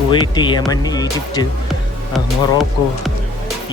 Kuwait, Yemen, Egypt, Morocco,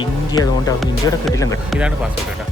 India. അതുകൊണ്ട് ഇന്ത്യയുടെ കിടിലം കേട്ടോ. ഇതാണ് പാസ്പോർട്ട് കേട്ടോ.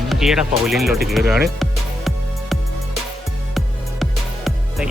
ഇന്ത്യയുടെ പൗലിനിലോട്ട് കയറുകയാണ്.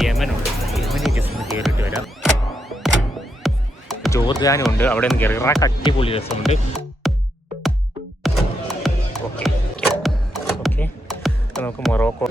യമനുണ്ട്, യമനിൽ ജസ്റ്റ് ഒന്ന് കയറിയിട്ട് വരാം. ജോർദാനും ഉണ്ട്, അവിടെ നിന്ന് കയറി. ഇറാഖ് അടിപൊളി രസമുണ്ട്. ഓക്കെ ഓക്കെ അപ്പോൾ നമുക്ക് മൊറോക്കോ.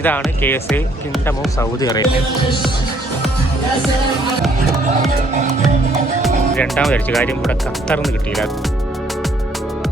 ഇതാണ് case, kingdom of Saudi Arabia. രണ്ടാമത് അടിച്ച കാര്യം ഇവിടെ ഖത്തറിന്ന് കിട്ടിയില്ല.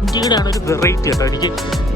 ഇന്ത്യയുടെ ആണ് ഒരു വെറൈറ്റി കേട്ടോ, എനിക്ക്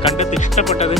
കണ്ടിട്ട് ഇഷ്ടപ്പെട്ടത്.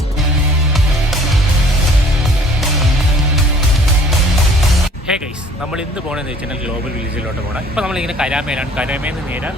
ഹേ ഗൈസ്, നമ്മൾ ഇന്ന് പോകണമെന്ന് വെച്ചാൽ ഗ്ലോബൽ വില്ലേജിലോട്ട് പോകണം. ഇപ്പോൾ നമ്മളിങ്ങനെ കരാമയിലാണ്. കരാമയിൽ നിന്ന് നേരെ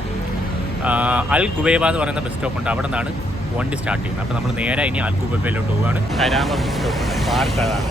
അൽ ഗുബൈബ എന്ന് പറയുന്ന ബസ് സ്റ്റോപ്പ് ഉണ്ട്, അവിടെ നിന്നാണ് വണ്ടി സ്റ്റാർട്ട് ചെയ്യുന്നത്. അപ്പോൾ നമ്മൾ നേരെ ഇനി അൽ ഗുബൈബയിലോട്ട് പോവുകയാണ്. കരാമ ബസ് സ്റ്റോപ്പ് ഉണ്ട്, പാർക്ക് അതാണ്.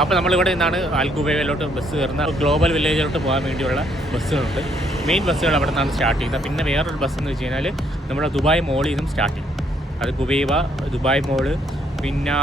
അപ്പോൾ നമ്മളിവിടെ നിന്നാണ് അൽ ഗുബൈബയിലോട്ട് ബസ് കയറുന്ന. ഗ്ലോബൽ വില്ലേജിലോട്ട് പോകാൻ വേണ്ടിയുള്ള ബസ്സുകളുണ്ട്. മെയിൻ ബസ്സുകൾ അവിടെ നിന്നാണ് സ്റ്റാർട്ട് ചെയ്യുന്നത്. പിന്നെ വേറൊരു ബസ് എന്ന് വെച്ച് കഴിഞ്ഞാൽ നമ്മുടെ ദുബായ് മോളിൽ നിന്നും സ്റ്റാർട്ട് ചെയ്യും. അത് ഗുബൈബ, ദുബായ് മോള്, പിന്നെ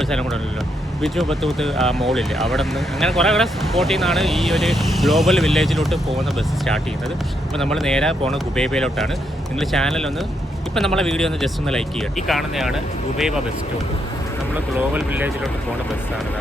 ഒരു സ്ഥലം കൂടെ ഉണ്ടല്ലോ, ബിജു ബത്തൂത്ത് മോളിൽ, അവിടെ നിന്ന് അങ്ങനെ കുറേ സ്പോട്ടിൽ നിന്നാണ് ഈ ഒരു ഗ്ലോബൽ വില്ലേജിലോട്ട് പോകുന്ന ബസ് സ്റ്റാർട്ട് ചെയ്യുന്നത്. അപ്പോൾ നമ്മൾ നേരെ പോകുന്നത് ഗുബൈബയിലോട്ടാണ്. നിങ്ങൾ ചാനലൊന്ന് ഇപ്പം നമ്മളെ വീഡിയോ ഒന്ന് ജസ്റ്റ് ഒന്ന് ലൈക്ക് ചെയ്യുക. ഈ കാണുന്നതാണ് ഗുബൈബ ബസ് സ്റ്റോപ്പ്. നമ്മൾ ഗ്ലോബൽ വില്ലേജിലോട്ട് പോകുന്ന ബസ്സാണ്.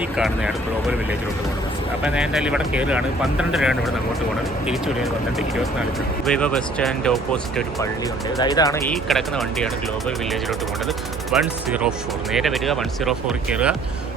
ഈ കാണുന്നതാണ് ഗ്ലോബൽ വില്ലേജിലോട്ട് പോകുന്ന ബസ്. അപ്പോൾ ഞാൻ എന്തായാലും ഇവിടെ കയറുകയാണ്. 12:02 ഇവിടെ അങ്ങോട്ട് പോകണം. തിരിച്ചു വരുന്നത് 12:24. ഗുബൈബ ബസ് സ്റ്റാൻഡ് ഓപ്പോസിറ്റ് ഒരു പള്ളിയുണ്ട്. ഇതാണ് ഈ കിടക്കുന്ന വണ്ടിയാണ് ഗ്ലോബൽ വില്ലേജിലോട്ട് പോകുന്നത്. 104 നേരെ വരിക, 104 കയറുക,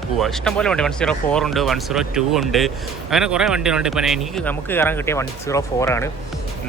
പോവുക. ഇഷ്ടംപോലെ വണ്ടി, 104 ഉണ്ട്, 102 ഉണ്ട്, അങ്ങനെ കുറേ വണ്ടികളുണ്ട്. ഇപ്പം നമുക്ക് കയറാൻ കിട്ടിയ 104 ആണ്.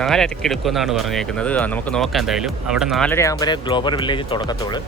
4:30 എടുക്കുമെന്നാണ് പറഞ്ഞേക്കുന്നത്. നമുക്ക് നോക്കാം എന്തായാലും. അവിടെ 4:30 ആകുമ്പോഴേ ഗ്ലോബൽ വില്ലേജ് തുടക്കത്തുള്ളൂ.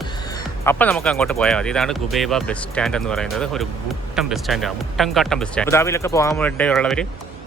അപ്പോൾ നമുക്ക് അങ്ങോട്ട് പോയാൽ മതി. ഇതാണ് ഗുബൈബ ബസ് സ്റ്റാൻഡ് എന്ന് പറയുന്നത്. ഒരു മുട്ടം ബസ് സ്റ്റാൻഡാണ്, മുട്ടംകാട്ടം ബസ് സ്റ്റാൻഡ്. അബുദാബിയിലൊക്കെ പോകാൻ വേണ്ടിയുള്ളവർ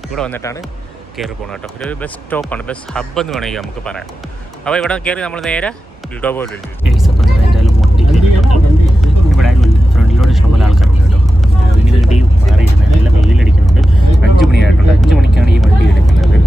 ഇവിടെ വന്നിട്ടാണ് കയറി പോകുന്നത് കേട്ടോ. ഒരു ബസ് സ്റ്റോപ്പാണ്, ബസ് ഹബ്ബ് എന്ന് വേണമെങ്കിൽ നമുക്ക് പറയാം. അപ്പോൾ ഇവിടെ കയറി നമ്മൾ നേരെ ഗ്ലോബൽ വില്ലേജ്. ഇവിടെ ഫ്രണ്ടിലോട് ഇഷ്ടംപോലെ ആൾക്കാരുണ്ട് കേട്ടോ. ഇനി വണ്ടി മാറിയിരുന്നത് നല്ല വെയിലടിക്കുന്നുണ്ട്. 5 മണിയായിട്ടുണ്ട്. 5 മണിക്കാണ് ഈ വണ്ടി എടുക്കുന്നത്.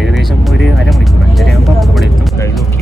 ഏകദേശം ഒരു അരമണിക്കൂർ, 5:30 ആകുമ്പോൾ അവിടെ എത്തും. നോക്കി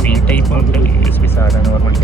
സി ടൈപ്പ് ഉണ്ട്, USB സാധാരണ നോർമൽ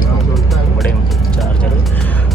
ഇവിടെ ചാർജർ,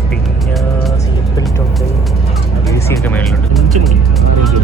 പിന്നെ സീറ്റ് ബെൽറ്റ് ഉണ്ട്, AC ഒക്കെ മേലുണ്ട്. 5 മണി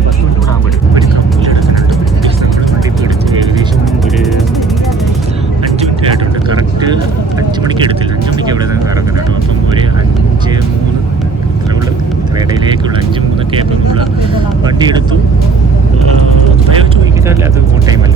10 മിനിറ്റ് ആകുമ്പോൾ ഒരു കമ്പിലെടുക്കുന്നുണ്ട്. വണ്ടി ഇപ്പോൾ എടുത്ത് ഏകദേശം ഒരു 5 മിനിറ്റ് ആയിട്ടുണ്ട്. കറക്റ്റ് 5 മണിക്ക് എടുത്തില്ല, 5 മണിക്ക് അവിടെ നിന്ന് ഇറങ്ങുന്നുണ്ട്. അപ്പം ഒരു 5:03 നമ്മൾ ഇടയിലേക്കുള്ള 5:03 ആയപ്പോൾ നമ്മൾ വണ്ടി എടുത്തു. ചോദിക്കില്ല, അത് ഓൺ ടൈമല്ല,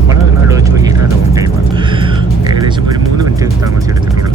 നമ്മളോട് ചോദിക്കുന്നത് അത് ഓൺ ടൈമാണ്. ഏകദേശം ഒരു 3 മിനിറ്റ് താമസിച്ചെടുത്തിട്ടുണ്ട്.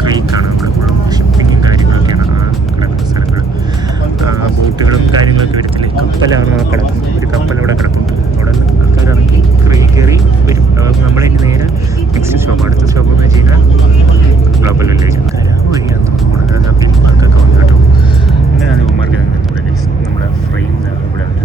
ക്രീക്കാണ് അവിടെ ഫുള്ളും ഷിപ്പിങ്ങും കാര്യങ്ങളൊക്കെയാണ് കിടക്കുന്ന സ്ഥലങ്ങൾ. ബോട്ടുകളും കാര്യങ്ങളൊക്കെ വരത്തില്ലേ, കപ്പലാണ് കിടക്കുന്നത്. ഒരു കപ്പലവിടെ കിടക്കുന്നുണ്ട്. അവിടെ ആൾക്കാർ ഇറങ്ങി കയറി വരും. നമ്മളിനി നേരെ നെക്സ്റ്റ് സ്റ്റോപ്പ്, അടുത്ത സ്റ്റോപ്പ് എന്ന് വെച്ച് കഴിഞ്ഞാൽ ഗ്ലോബൽ വില്ലേജ്. കരാമ വഴിയാണ് നമ്മൾ പോകുന്നത്. പിൻമാർക്കൊക്കെ വന്നു കേട്ടോ. ഇങ്ങനെയാണ് ഇവന്മാർക്ക് നമ്മുടെ ഫ്രെയിം ഇവിടെ ഉണ്ട്.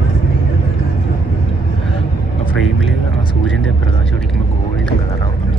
ഫ്രെയിമിൽ ആ സൂര്യൻ്റെ പ്രകാശം അടിക്കുമ്പോൾ ഗോൾഡൻ കളറാവുന്നുണ്ട്.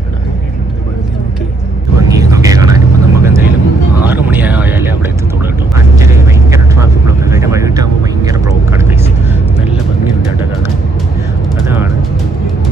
ഭംഗി നോക്കിയാൽ കാണാൻ. ഇപ്പം നമുക്ക് എന്തായാലും 6 മണിയായാലേ അവിടെ എത്തത്തുള്ളൂ കേട്ടോ. 5:30 ഭയങ്കര ട്രാഫിക് ബ്ലോക്ക്. കാര്യം വൈകിട്ടാകുമ്പോൾ ഭയങ്കര ബ്ലോക്കാണ് പ്ലേസ്. നല്ല ഭംഗിയുണ്ട് കേട്ടോ കാണാൻ. അതാണ്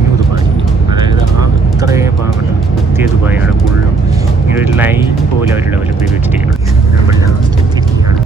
ന്യൂ ദുബായ്. അതായത് അത്രയും ഭാഗമുണ്ട്. പുതിയ ദുബായാണ് ഫുള്ളും. ഇങ്ങനെ ഒരു ലൈൻ പോലെ അവർ ഡെവലപ്പ് ചെയ്ത് വെച്ചിരിക്കുന്നത്. നമ്മൾ ലാസ്റ്റ് എത്തിയിരിക്കുകയാണ്.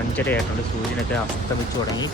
5:30 ആയിട്ടുണ്ട്. സൂര്യനൊക്കെ അസ്തമിച്ചു തുടങ്ങി.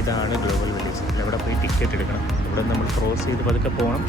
ഇതാണ് ഗ്ലോബൽ വില്ലേജ്. ഇവിടെ പോയി ടിക്കറ്റ് എടുക്കണം. ഇവിടെ നമ്മൾ ക്രോസ് ചെയ്ത് പതുക്കെ പോകണം.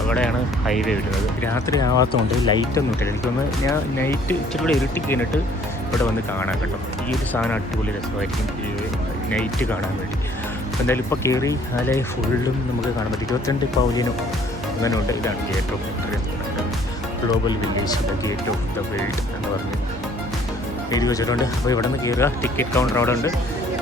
അവിടെയാണ് ഹൈവേ വരുന്നത്. രാത്രി ആവാത്തതുകൊണ്ട് ലൈറ്റൊന്നും ഇട്ടില്ല. എനിക്കൊന്ന് ഞാൻ നൈറ്റ് ഇച്ചിരി കൂടെ ഇരുട്ടി കഴിഞ്ഞിട്ട് ഇവിടെ വന്ന് കാണാൻ കേട്ടോ. ഈ ഒരു സാധനം അടിപൊളി രസമായിരിക്കും ഈ നൈറ്റ് കാണാൻ വേണ്ടി. എന്തായാലും ഇപ്പോൾ കയറി അതിലെ ഫുള്ളും നമുക്ക് കാണാൻ പറ്റും. 22 പൗലിനും അങ്ങനെ ഉണ്ട്. ഇതാണ് ഗേറ്റ് ഓഫ് എൻട്രി എന്ന് പറയുന്നത്. Global village the gate of the world എന്ന് പറഞ്ഞ് എഴുതി വെച്ചിട്ടുണ്ട്. അപ്പോൾ ഇവിടെ നിന്ന് കയറുക. ടിക്കറ്റ് കൗണ്ടർ അവിടെ ഉണ്ട്.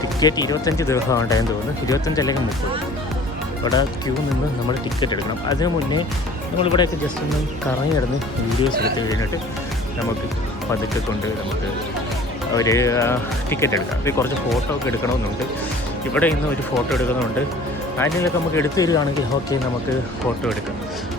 ടിക്കറ്റ് 25 ദിർഹം ഉണ്ടെന്ന് തോന്നുന്നു. 25 അല്ലെങ്കിൽ 30. ഇവിടെ ക്യൂ നിന്ന് നമ്മൾ ടിക്കറ്റ് എടുക്കണം. അതിന് മുന്നേ നമ്മളിവിടെയൊക്കെ ജസ്റ്റ് ഒന്ന് കറങ്ങി കിടന്ന് വീഡിയോസ് എടുത്ത് കഴിഞ്ഞിട്ട് നമുക്ക് പതുക്കെ കൊണ്ട് നമുക്ക് ഒരു ടിക്കറ്റ് എടുക്കാം. അപ്പോൾ കുറച്ച് ഫോട്ടോ ഒക്കെ എടുക്കണമെന്നുണ്ട്. ഇവിടെ ഇന്ന് ഒരു ഫോട്ടോ എടുക്കുന്നുണ്ട്. ആരെങ്കിലൊക്കെ നമുക്ക് എടുത്തു തരികയാണെങ്കിൽ ഓക്കെ, നമുക്ക് ഫോട്ടോ എടുക്കാം.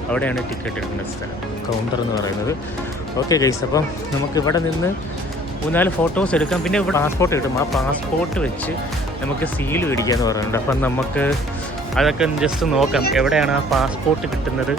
അവിടെയാണ് ടിക്കറ്റ് എടുക്കേണ്ട സ്ഥലം, കൗണ്ടർ എന്ന് പറയുന്നത്. ഓക്കെ ഗൈസ്, അപ്പം നമുക്കിവിടെ നിന്ന് 3-4 ഫോട്ടോസ് എടുക്കാം. പിന്നെ ഇവിടെ പാസ്പോർട്ട് കിട്ടും. ആ പാസ്പോർട്ട് വെച്ച് നമുക്ക് സീൽ മേടിക്കാമെന്ന് പറയുന്നുണ്ട്. അപ്പം നമുക്ക് അതൊക്കെ ജസ്റ്റ് നോക്കാം, എവിടെയാണ് ആ പാസ്പോർട്ട് കിട്ടുന്നത്,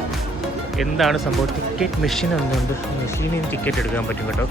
എന്താണ് സംഭവം. ടിക്കറ്റ് മെഷീൻ എന്തുണ്ട്, മെഷീനിൽ നിന്ന് ടിക്കറ്റ് എടുക്കാൻ പറ്റും കേട്ടോ.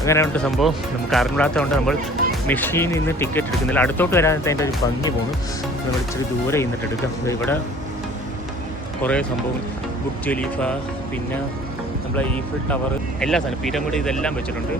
അങ്ങനെയുണ്ട് സംഭവം. നമുക്ക് അറിഞ്ഞാത്തതുകൊണ്ട് നമ്മൾ മെഷീനിൽ നിന്ന് ടിക്കറ്റ് എടുക്കുന്നില്ല. അടുത്തോട്ട് വരാനത്തെ അതിൻ്റെ ഒരു ഭംഗി പോകുന്നു. നമ്മൾ ഇച്ചിരി ദൂരെ നിന്നിട്ട് എടുക്കാം. ഇവിടെ കുറേ സംഭവം, ബുർജ് ഖലീഫ, പിന്നെ നമ്മളെ ഈഫിൾ ടവർ, എല്ലാ സാധനം, പിരമിഡ്, ഇതെല്ലാം വെച്ചിട്ടുണ്ട്.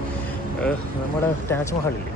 നമ്മുടെ താജ്മഹലില്ലേ,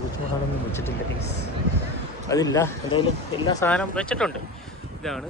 താജ്മഹലൊന്നും വെച്ചിട്ടില്ല ഗൈസ്, അതില്ല. എന്തായാലും എല്ലാ സാധനം വെച്ചിട്ടുണ്ട്. ഇതാണ്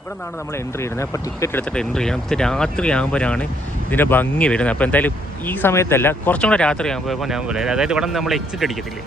ഇവിടെ നിന്നാണ് നമ്മൾ എൻട്രി ചെയ്യുന്നത്. അപ്പോൾ ടിക്കറ്റ് എടുത്തിട്ട് എൻട്രി ചെയ്യണം. ഇത് രാത്രി ആകുമ്പോഴാണ് ഇതിൻ്റെ ഭംഗി വരുന്നത്. അപ്പോൾ എന്തായാലും ഈ സമയത്തല്ല, കുറച്ചും കൂടെ രാത്രി ആകുമ്പോൾ ഞാൻ പറയാം. അതായത് ഇവിടെ നിന്ന് നമ്മൾ എക്സിറ്റ് അടിക്കത്തില്ലേ,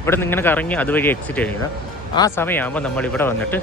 ഇവിടെ നിന്ന് ഇങ്ങനെ കറങ്ങി അതുവഴി എക്സിറ്റ് ചെയ്യുന്നത്. ആ സമയമാകുമ്പോൾ നമ്മൾ ഇവിടെ വന്നിട്ട്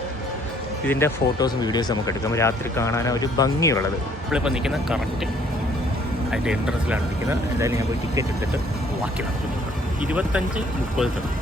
ഇതിൻ്റെ ഫോട്ടോസും വീഡിയോസും നമുക്ക് എടുക്കാം. രാത്രി കാണാൻ ഒരു ഭംഗിയുള്ളത്. നമ്മളിപ്പോൾ നിൽക്കുന്ന കറക്റ്റ് അതിൻ്റെ എൻട്രൻസിലാണ് നിൽക്കുന്നത്. എന്തായാലും ഞാൻ പോയി ടിക്കറ്റ് എടുത്തിട്ട് ബാക്കി നമുക്ക് 25-30 ദിർഹം.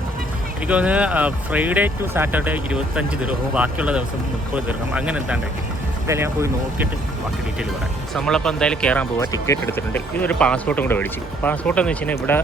എനിക്ക് തോന്നുന്നത് ഫ്രൈഡേ ടു സാറ്റർഡേ 25 ദിർഹവും, ബാക്കിയുള്ള ദിവസം 30 ദിർഹം, അങ്ങനെ എന്താണ്ടായിരിക്കും. എന്തായാലും ഞാൻ പോയി നോക്കിയിട്ട് ബാക്കി ഡീറ്റെയിൽ പറയാം. നമ്മളപ്പോൾ എന്തായാലും കയറാൻ പോവുക. ടിക്കറ്റ് എടുത്തിട്ടുണ്ട്. ഇതൊരു പാസ്പോർട്ടും കൂടെ മേടിച്ചു. പാസ്പോർട്ട് എന്ന് വെച്ച് കഴിഞ്ഞാൽ ഇവിടെ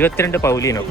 22 പൗലിയനോ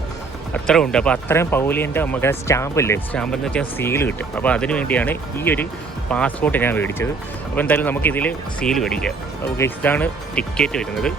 അത്ര ഉണ്ട്. അപ്പോൾ അത്രയും പൗലിയൻ്റെ നമുക്ക് സ്റ്റാമ്പില്ലേ, സ്റ്റാമ്പ് എന്ന് വെച്ചാൽ സീൽ കിട്ടും. അപ്പോൾ അതിന് വേണ്ടിയാണ് ഈ ഒരു പാസ്പോർട്ട് ഞാൻ മേടിച്ചത്. അപ്പോൾ എന്തായാലും നമുക്കിതിൽ സീൽ മേടിക്കാം. ഓക്കെ, ഇതാണ് ടിക്കറ്റ് വരുന്നത്.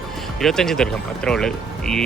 25 ദിർഹം അത്രേ ഉള്ളൂ ഈ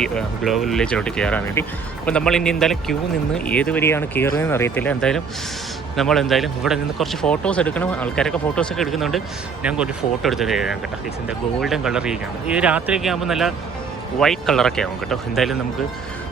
ഗ്ലോബൽ വില്ലേജിലോട്ട് കയറാൻ വേണ്ടി. അപ്പോൾ നമ്മൾ ഇനി എന്തായാലും ക്യൂ നിന്ന് ഏത് വഴിയാണ് കയറുന്നതെന്ന് അറിയത്തില്ല. എന്തായാലും നമ്മളെന്തായാലും ഇവിടെ നിന്ന് കുറച്ച് ഫോട്ടോസ് എടുക്കണം. ആൾക്കാരൊക്കെ ഫോട്ടോസൊക്കെ എടുക്കുന്നുണ്ട്. ഞാൻ കുറച്ച് ഫോട്ടോ എടുത്തിട്ട് എഴുതാൻ കേട്ടോ. ഇതിൻ്റെ ഗോൾഡൻ കളറിലേക്കാണ്. ഈ രാത്രിയൊക്കെ ആകുമ്പോൾ നല്ല വൈറ്റ് കളറൊക്കെ ആകും കേട്ടോ. എന്തായാലും നമുക്ക്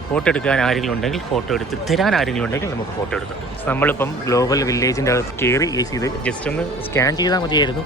ഫോട്ടോ എടുക്കാൻ ആരെങ്കിലും ഉണ്ടെങ്കിൽ, ഫോട്ടോ എടുത്ത് തരാൻ ആരെങ്കിലും ഉണ്ടെങ്കിൽ നമുക്ക് ഫോട്ടോ എടുക്കാം. നമ്മളിപ്പം ഗ്ലോബൽ വില്ലേജിൻ്റെ അകത്ത് കയറി ഇത് ജസ്റ്റ് ഒന്ന് സ്കാൻ ചെയ്താൽ മതിയായിരുന്നു.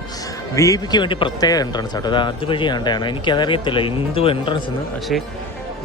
VIP വേണ്ടി പ്രത്യേക എൻട്രൻസ് ആട്ടോ. അത് അതുവഴിയാണ്ടാണ്. എനിക്കതറിയത്തില്ല എന്തോ എൻട്രൻസ് എന്ന്, പക്ഷേ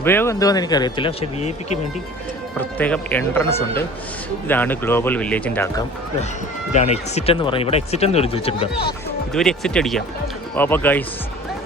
ഉപയോഗം എന്തുവാന്ന് എനിക്കറിയത്തില്ല. പക്ഷേ VIP വേണ്ടി പ്രത്യേകം എൻട്രൻസ് ഉണ്ട്. ഇതാണ് ഗ്ലോബൽ വില്ലേജിൻ്റെ അകം. ഇതാണ് എക്സിറ്റ് എന്ന് പറഞ്ഞ് ഇവിടെ എക്സിറ്റ് എന്ന് എഴുതി വെച്ചിട്ടുണ്ട്. ഇതുവരെ എക്സിറ്റ് അടിക്കാം. അപ്പോൾ ഗൈസ്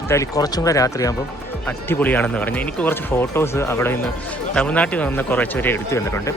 എന്തായാലും കുറച്ചും കൂടെ രാത്രിയാകുമ്പം അടിപൊളിയാണെന്ന് പറഞ്ഞു. എനിക്ക് കുറച്ച് ഫോട്ടോസ് അവിടെ നിന്ന് തമിഴ്നാട്ടിൽ നിന്ന് കുറച്ച് പേരെ എടുത്തു തന്നിട്ടുണ്ട്.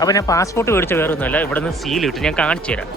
അപ്പോൾ ഞാൻ പാസ്പോർട്ട് മേടിച്ച വേറെ ഒന്നുമല്ല, ഇവിടെ നിന്ന് സീൽ കിട്ടും. ഞാൻ കാണിച്ചു തരാം.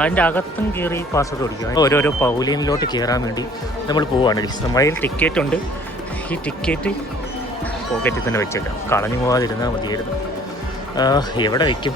അതിൻ്റെ അകത്തും കയറി പാസ്പോർട്ട് മേടിക്കുക. ഓരോരോ പൗലിയനിലോട്ട് കയറാൻ വേണ്ടി നമ്മൾ പോവുകയാണ്. നമ്മുടെ കയ്യിൽ ടിക്കറ്റ് ഉണ്ട്. ഈ ടിക്കറ്റ് പോക്കറ്റിൽ തന്നെ വെച്ചേക്കാം, കളഞ്ഞു പോകാതിരുന്നാൽ മതിയായിരുന്നു. എവിടെ വയ്ക്കും?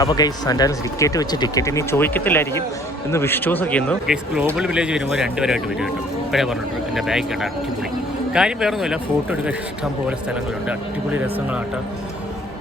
അപ്പോൾ ഗൈസ് എന്തായാലും ടിക്കറ്റ് വെച്ച് ടിക്കറ്റ് ഇനി ചോദിക്കത്തില്ലായിരിക്കും എന്ന് വിശ്വാസമൊക്കെയുന്നു. ഗൈസ് ഗ്ലോബൽ വില്ലേജ് വരുമ്പോൾ 2 പേരായിട്ട് വരും കേട്ടോ. ഇപ്പോഴേ പറഞ്ഞിട്ട് എൻ്റെ ബാഗ് കണ്ട അടിപൊളി. കാര്യം വേറൊന്നുമില്ല, ഫോട്ടോ എടുക്കാൻ ഇഷ്ടം പോലെ സ്ഥലങ്ങളുണ്ട്, അടിപൊളി രസങ്ങളാട്ടോ.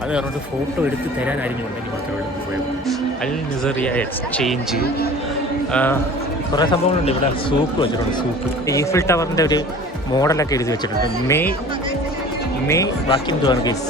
അത് പറഞ്ഞിട്ട് ഫോട്ടോ എടുത്ത് തരാൻ ആരെങ്കിലും ഉണ്ടെങ്കിൽ മാത്രമേ ഉപയോഗം. അൽ നിസറിയ എക്സ്ചേഞ്ച്, കുറേ സംഭവങ്ങളുണ്ട്. ഇവിടെ സൂപ്പ് വെച്ചിട്ടുണ്ട്. സൂപ്പ്, ഈഫിൾ ടവറിൻ്റെ ഒരു മോഡലൊക്കെ എഴുതി വെച്ചിട്ടുണ്ട്. മെയ് ബാക്കി എന്തുവാണ് ഗൈസ്,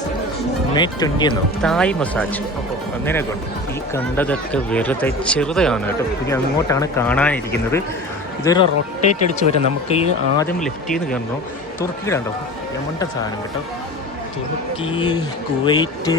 May 20 എന്നോ, തായ് മസാജ്. അപ്പോൾ അങ്ങനെയൊക്കെ ഉണ്ട്. ഈ കണ്ടതൊക്കെ വെറുതെ ചെറുതാണ് കേട്ടോ. പിന്നെ അങ്ങോട്ടാണ് കാണാനിരിക്കുന്നത്. ഇതൊരു റൊട്ടേറ്റ് അടിച്ച് വരാം. നമുക്ക് ഈ ആദ്യം ലെഫ്റ്റിൽ നിന്ന് കയറണോ. തുർക്കിയുടെ ഉണ്ടോ യമണ്ട സാധനം കേട്ടോ. തുർക്കി, കുവൈറ്റ്,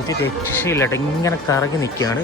ഇത് രക്ഷയില്ല. ഇങ്ങനെ കറങ്ങി നിൽക്കുകയാണ്.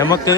നമുക്ക്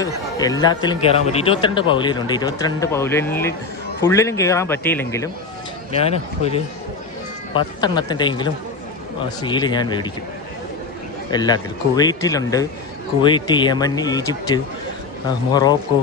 എല്ലാത്തിലും കയറാൻ പറ്റും. 22 പൗലിയനുണ്ട്. 22 പൗലിയനിൽ ഫുള്ളിലും കയറാൻ പറ്റിയില്ലെങ്കിലും ഞാൻ ഒരു 10 എണ്ണത്തിൻ്റെയെങ്കിലും സീല് ഞാൻ മേടിക്കും എല്ലാത്തിലും. കുവൈറ്റിലുണ്ട്. Kuwait, Yemen, Egypt, Morocco,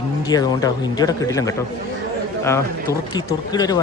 India. അതുകൊണ്ട് ഇന്ത്യയുടെ കിടിലം കേട്ടോ. തുർക്കിയുടെ ഒരു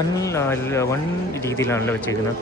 വൺ രീതിയിലാണല്ലോ വെച്ചേക്കുന്നത്.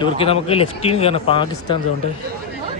തുർക്കി നമുക്ക് ലെഫ്റ്റിൽ നിന്ന് കയറണം. പാകിസ്ഥാൻ അതുകൊണ്ട്.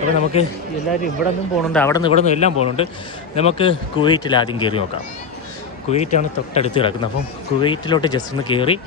അപ്പോൾ നമുക്ക് എല്ലാവരും ഇവിടെ നിന്നും പോകുന്നുണ്ട്, അവിടെ നിന്ന് ഇവിടെ നിന്നും എല്ലാം പോകുന്നുണ്ട്. നമുക്ക് കുവൈറ്റിൽ ആദ്യം കയറി നോക്കാം. കുവൈറ്റാണ് തൊട്ടടുത്ത് കിടക്കുന്നത്. അപ്പം കുവൈറ്റിലോട്ട് ജസ്റ്റ് ഒന്ന് കയറി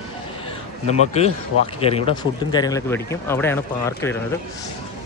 നമുക്ക് ബാക്കി കയറി. ഇവിടെ ഫുഡും കാര്യങ്ങളൊക്കെ മേടിക്കും. അവിടെയാണ് പാർക്ക് വരുന്നത്.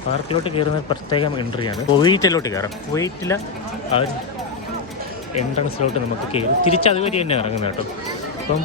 പാർക്കിലോട്ട് കയറുന്നത് പ്രത്യേകം എൻട്രിയാണ്. കുവൈറ്റിലോട്ട് കയറാം. കുവൈറ്റിലെ ആ എൻട്രൻസിലോട്ട് നമുക്ക് കയറി തിരിച്ച് അതുവഴി തന്നെ ഇറങ്ങുന്നത് കേട്ടോ. അപ്പം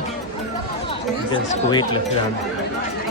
കുവൈറ്റിലാണ്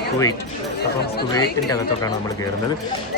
കുവൈറ്റ്. അപ്പം കുവൈറ്റിൻ്റെ അകത്തോട്ടാണ് നമ്മൾ കയറുന്നത്.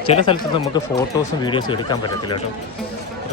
ചില സ്ഥലത്ത് നമുക്ക് ഫോട്ടോസും വീഡിയോസും എടുക്കാൻ പറ്റത്തില്ല കേട്ടോ,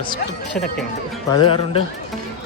റെസ്ട്രിക്ഷനൊക്കെ ഉണ്ട്. അപ്പോൾ അത് കാരണം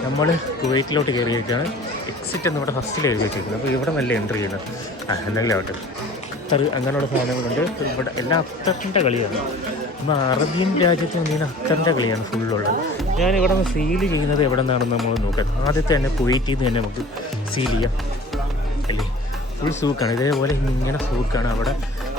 നമ്മൾ കുവൈറ്റിലോട്ട് കയറിയിരിക്കുകയാണ്. എക്സിറ്റ് എന്ന് ഇവിടെ ഫസ്റ്റിൽ എഴുതി വെച്ചിരിക്കുന്നത്. അപ്പോൾ ഇവിടെ നല്ല എൻട്രി ചെയ്യുന്നത്. എന്തെങ്കിലും ആവട്ടെ. ഖത്തർ അങ്ങനെയുള്ള സാധനങ്ങളുണ്ട്. ഇവിടെ എല്ലാം അത്തറിൻ്റെ കളിയാണ്. നമ്മൾ അറബിയൻ രാജ്യത്ത് നിന്ന് അത്തറിൻ്റെ കളിയാണ് ഫുള്ളുള്ളത്. ഞാനിവിടെ നിന്ന് സീൽ ചെയ്യുന്നത് എവിടെ നിന്നാണെന്ന് നമ്മൾ നോക്കാം. ആദ്യത്തെ തന്നെ കുവൈറ്റിൽ നിന്ന് തന്നെ നമുക്ക് സീൽ ചെയ്യാം അല്ലേ. ഫുൾ സൂക്കാണ്. ഇതേപോലെ ഇങ്ങനെ സൂക്കാണ്. അവിടെ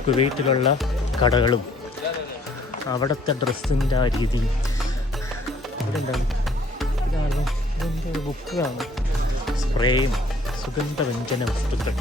കുവൈറ്റിലുള്ള കടകളും അവിടുത്തെ ഡ്രസ്സിൻ്റെ ആ രീതിയും. ഇവിടെ എന്താണ് ഇതിൻ്റെ ബുക്കാണ്. സ്പ്രേയും സുഗന്ധവ്യഞ്ജന വസ്തുക്കൾ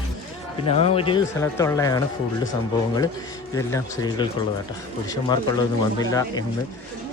പിന്നെ ആ ഒരു സ്ഥലത്തുള്ളതാണ് ഫുള്ള് സംഭവങ്ങൾ. ഇതെല്ലാം സ്ത്രീകൾക്കുള്ളതാട്ടോ, പുരുഷന്മാർക്കുള്ളതൊന്നും വന്നില്ല എന്ന്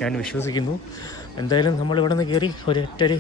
ഞാൻ വിശ്വസിക്കുന്നു. എന്തായാലും നമ്മളിവിടെ നിന്ന് കയറി ഒരൊറ്റൊരു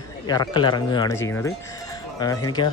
ഇറങ്ങുകയാണ് ചെയ്യുന്നത്. എനിക്ക്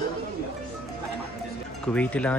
കുവൈറ്റിൽ ആ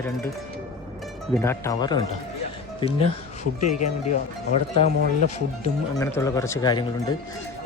ഇതിൻ്റെ ആ ടവർ കണ്ടോ. പിന്നെ ഫുഡ് കഴിക്കാൻ വേണ്ടി അവിടുത്തെ മുകളിലെ ഫുഡും അങ്ങനത്തെ ഉള്ള കുറച്ച് കാര്യങ്ങളുണ്ട്.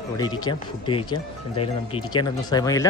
ഇവിടെ ഇരിക്കാം, ഫുഡ് കഴിക്കാം. എന്തായാലും നമുക്ക് ഇരിക്കാനൊന്നും സമയമില്ല.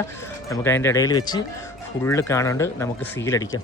നമുക്ക് അതിൻ്റെ ഇടയിൽ വെച്ച് ഫുള്ള് കാണാണ്ട് നമുക്ക് സീലടിക്കാം.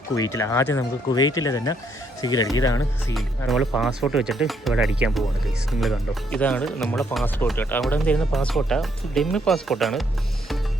ആദ്യം നമുക്ക് കുവൈറ്റിലെ തന്നെ സീലടിക്കും. ഇതാണ് സീൽ. നമ്മൾ പാസ്പോർട്ട് വെച്ചിട്ട് ഇവിടെ അടിക്കാൻ പോവാണ് ഗൈസ്. നിങ്ങൾ കണ്ടോ, ഇതാണ് നമ്മുടെ പാസ്പോർട്ട് കേട്ടോ. അവിടെ നിന്ന് തരുന്ന പാസ്പോർട്ടാണ്, ഡെമ്മി പാസ്പോർട്ടാണ്.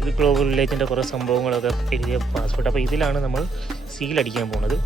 ഇത് ഗ്ലോബൽ വില്ലേജിൻ്റെ കുറേ സംഭവങ്ങളൊക്കെ എഴുതിയ പാസ്പോർട്ട്. അപ്പോൾ ഇതിലാണ് നമ്മൾ സീലടിക്കാൻ പോകുന്നത്.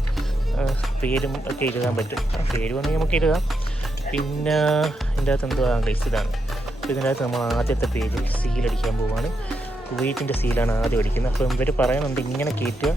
പേരും ഒക്കെ എഴുതാൻ പറ്റും. പേര് വന്നെങ്കിൽ നമുക്ക് എഴുതാം. പിന്നെ ഇതിൻ്റെ അകത്ത് എന്തുവാ ഗൈസ്, ഇതാണ്. ഇതിൻ്റെ അകത്ത് നമ്മൾ ആദ്യത്തെ പേജ് സീലടിക്കാൻ പോവുകയാണ്. കുവൈറ്റിൻ്റെ സീലാണ് ആദ്യം അടിക്കുന്നത്. അപ്പോൾ ഇവർ പറയുന്നുണ്ട് ഇങ്ങനെ കയറ്റുക,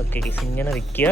ഓക്കെ ഗൈസ്, ഇങ്ങനെ വയ്ക്കുക,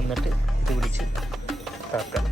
എന്നിട്ട് ഇത് പിടിച്ച് താക്കുക.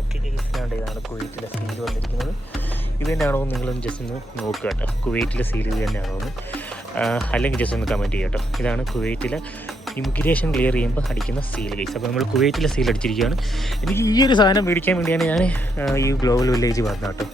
ഓക്കെ ഗൈസ്, ഇതാണ് കുവൈറ്റിലെ സീൽ വന്നിരിക്കുന്നത്. ഇത് തന്നെയാണോ നിങ്ങളൊന്ന് ജസ്റ്റ് ഒന്ന് നോക്കുക കേട്ടോ. കുവൈറ്റിലെ സീൽ ഇത് തന്നെയാണോ എന്ന്, അല്ലെങ്കിൽ ജസ്റ്റ് ഒന്ന് കമൻറ്റ് ചെയ്യാം കേട്ടോ. ഇതാണ് കുവൈറ്റിലെ ഇമിഗ്രേഷൻ ക്ലിയർ ചെയ്യുമ്പോൾ അടിക്കുന്ന സീൽ ഗൈസ്. അപ്പോൾ നമ്മൾ കുവൈറ്റിലെ സീൽ അടിച്ചിരിക്കുകയാണ്. എനിക്ക് ഈ ഒരു സാധനം മേടിക്കാൻ വേണ്ടിയാണ് ഞാൻ ഈ ഗ്ലോബൽ വില്ലേജ് വന്നത് കേട്ടോ.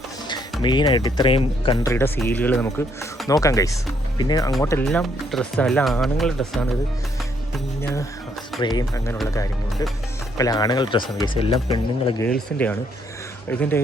മെയിനായിട്ട് ഇത്രയും കൺട്രിയുടെ സീലുകൾ നമുക്ക് നോക്കാം ഗൈസ്. പിന്നെ അങ്ങോട്ടെല്ലാം ഡ്രസ്സാണ്, എല്ലാം ആണുങ്ങളുടെ ഡ്രസ്സാണിത്. പിന്നെ സ്പ്രേയും അങ്ങനെയുള്ള കാര്യങ്ങളുണ്ട്. പല ആണുങ്ങൾ ഡ്രസ്സാണ് ഗൈസ്, എല്ലാം പെണ്ണുങ്ങൾ ഗേൾസിൻ്റെയാണ്. ഇതിൻ്റെ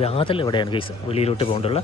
വാതിൽ എവിടെയാണ് ഗൈസ്, വെളിയിലോട്ട് പോകേണ്ടുള്ള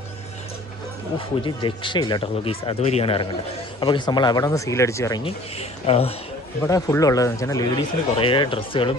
ഒരു രക്ഷയില്ല കേട്ടോ ഗൈസ്. അതുവഴിയാണ് ഇറങ്ങേണ്ടത്. അപ്പോൾ ഗൈസ് നമ്മൾ അവിടെ നിന്ന് സീലടിച്ച് ഇറങ്ങി. ഇവിടെ ഫുള്ളുള്ളതെന്ന് വെച്ചാൽ ലേഡീസിന് കുറേ ഡ്രസ്സുകളും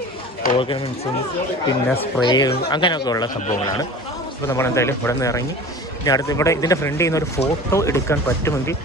ഓർണമെൻറ്റ്സും പിന്നെ സ്പ്രേയും അങ്ങനെയൊക്കെ ഉള്ള സംഭവങ്ങളാണ്. അപ്പോൾ നമ്മളെന്തായാലും ഇവിടെ നിന്ന് ഇറങ്ങി ഇനി അടുത്ത് ഇവിടെ ഇതിൻ്റെ ഫ്രണ്ടിൽ നിന്ന് ഒരു ഫോട്ടോ എടുക്കാൻ പറ്റുമെങ്കിൽ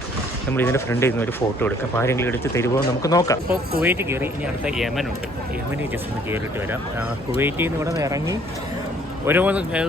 നമ്മൾ ഇതിൻ്റെ ഫ്രണ്ടിൽ നിന്ന് ഒരു ഫോട്ടോ എടുക്കാം. അപ്പോൾ ആരെങ്കിലും എടുത്ത് തരുമോ നമുക്ക് നോക്കാം. അപ്പോൾ കുവൈറ്റ് കയറി, ഇനി അടുത്ത യമനുണ്ട്. യമനിൽ ജസ്റ്റ് ഒന്ന് കയറിയിട്ട് വരാം. കുവൈറ്റിൽ നിന്ന് ഇവിടെ നിന്ന് ഇറങ്ങി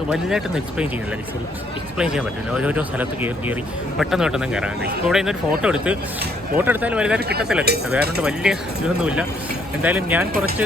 വലുതായിട്ടൊന്നും എക്സ്പ്ലെയിൻ ചെയ്യുന്നില്ല, എക്സ്പ്ലെയിൻ ചെയ്യാൻ പറ്റില്ല. ഓരോരോ സ്ഥലത്ത് കയറി പെട്ടെന്ന് കയറാൻ കഴിയും. ഇപ്പോൾ ഇവിടെ നിന്നൊരു ഫോട്ടോ എടുത്താലും വലുതായിട്ട് കിട്ടത്തില്ല കഴിയും. അത് കാരണം വലിയ ഇതൊന്നുമില്ല. എന്തായാലും ഞാൻ കുറച്ച്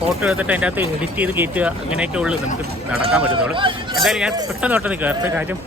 ഫോട്ടോ എടുത്തിട്ട് അതിൻ്റെ അകത്ത് എഡിറ്റ് ചെയ്ത് കയറ്റുക അങ്ങനെയൊക്കെ ഉള്ളൂ നമുക്ക് നടക്കാൻ പറ്റത്തുള്ളൂ. എന്തായാലും ഞാൻ പെട്ടെന്ന് കയറുന്ന കാര്യം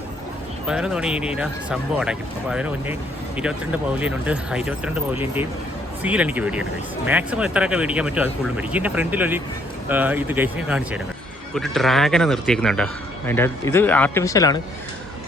11 മണി കഴിഞ്ഞാൽ സംഭവം അടയ്ക്കും. അപ്പോൾ അതിന് മുന്നേ 22 പൗലിയനുണ്ട്. ആ 22 പൗലിയൻ്റെയും സീൽ എനിക്ക് മേടിക്കണം ഗൈസ്. മാക്സിമം എത്രയൊക്കെ മേടിക്കാൻ പറ്റും അത് ഫുള്ളും മേടിക്കും. എൻ്റെ ഫ്രണ്ടിലൊരു ഇത് ഗൈസിനെ കാണിച്ചു തരുന്നത് ഒരു ഡ്രാഗനെ നിർത്തിയേക്കുന്നുണ്ട്. അതിൻ്റെ ഇത് ആർട്ടിഫിഷ്യലാണ്,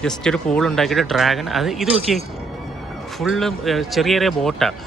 ജസ്റ്റ് ഒരു പൂൾ ഉണ്ടാക്കിയിട്ട് ഡ്രാഗൺ. ഇത് നോക്കി ഫുള്ള് ചെറിയ ബോട്ടാണ്.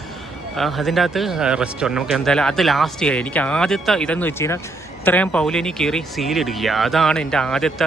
അതിൻ്റെ അകത്ത് റെസ്റ്റോറൻറ്റ് നമുക്ക് എന്തായാലും അത് ലാസ്റ്റ് ചെയ്യാം. എനിക്ക് ആദ്യത്തെ ഇതെന്ന് വെച്ച് കഴിഞ്ഞാൽ ഇത്രയും പൗലിനി കയറി സീലിടുക, അതാണ് എൻ്റെ ആദ്യത്തെ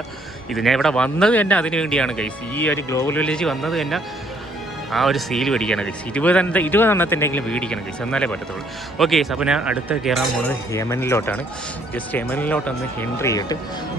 ഇത്. ഞാൻ ഇവിടെ വന്നത് തന്നെ അതിന് വേണ്ടിയാണ് ഗൈസ്. ഈ ഒരു ഗ്ലോബൽ വില്ലേജ് വന്നത് തന്നെ ആ ഒരു സീൽ മേടിക്കണം ഗൈസ്. 20 എണ്ണത്തിൻ്റെങ്കിലും മേടിക്കണം ഗൈസ്, എന്നാലേ പറ്റത്തുള്ളൂ. ഓക്കെ ഗൈസ്, അപ്പോൾ ഞാൻ അടുത്ത് കയറാൻ പോകുന്നത് യമനിലോട്ടാണ്. ജസ്റ്റ് യമനിലോട്ടൊന്ന് എൻട്രി ചെയ്തിട്ട്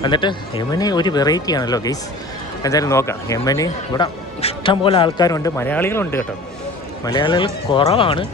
എന്നിട്ട് യമന് ഒരു വെറൈറ്റി ആണല്ലോ ഗൈസ്. എന്തായാലും നോക്കാം. യമന് ഇവിടെ ഇഷ്ടംപോലെ ആൾക്കാരുണ്ട്, മലയാളികളുണ്ട് കേട്ടോ. മലയാളികൾ കുറവാണ്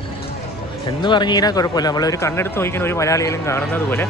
എന്ന് പറഞ്ഞു കഴിഞ്ഞാൽ കുഴപ്പമില്ല. നമ്മളൊരു കണ്ണെടുത്ത് നോക്കിക്കുന്ന ഒരു മലയാളികളും കാണുന്നത് പോലെ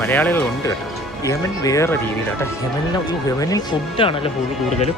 മലയാളികളുണ്ട് കേട്ടോ. യമൻ വേറെ രീതിയിലാട്ടോ. യമനിൽ ഫുഡാണല്ലോ കൂടുതലും.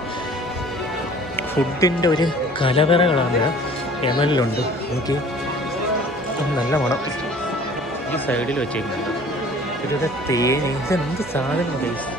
ഫുഡിൻ്റെ ഒരു കലവറകളാണ് യമനിലുണ്ട്. എനിക്ക് നല്ല മണം ഈ സൈഡിൽ വെച്ചേക്കുന്നുണ്ട്. ഇതൊക്കെ തേന്, ഇതെന്ത് സാധനം ഗൈസ്,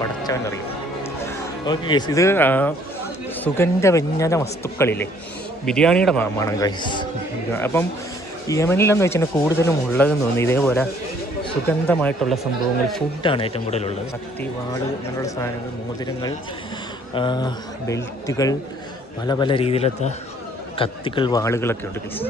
പടച്ചാണ്ടറിയാം. ഓക്കെ ഗൈസ്, ഇത് സുഗന്ധവ്യഞ്ജന വസ്തുക്കളില്ലേ, ബിരിയാണിയുടെ മണം ഗൈസ്. അപ്പം യമനിലെന്ന് വെച്ചാൽ കൂടുതലും ഉള്ളതെന്ന് തോന്നുന്നു ഇതേപോലെ സുഗന്ധമായിട്ടുള്ള സംഭവങ്ങൾ, ഫുഡാണ് ഏറ്റവും കൂടുതലുള്ളത്. കത്തി, വാള്, അങ്ങനെയുള്ള സാധനങ്ങൾ, മോതിരങ്ങൾ, ബെൽറ്റുകൾ, പല രീതിയിലത്തെ കത്തികൾ, വാളുകളൊക്കെ ഉണ്ട് ഗൈസ്.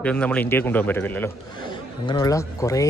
ഇതൊന്നും നമ്മൾ ഇന്ത്യയിൽ കൊണ്ടുപോകാൻ പറ്റത്തില്ലല്ലോ. അങ്ങനെയുള്ള കുറേ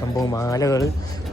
സംഭവം, മാലകൾ,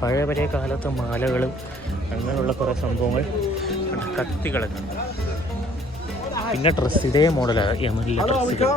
പഴയ കാലത്തെ മാലകളും അങ്ങനെയുള്ള കുറേ സംഭവങ്ങൾ, കത്തികളൊക്കെ ഉണ്ട്. പിന്നെ ഡ്രസ്സ് ഇതേ മോഡലാണ് യമനിലെ ഡ്രസ്സുകൾ.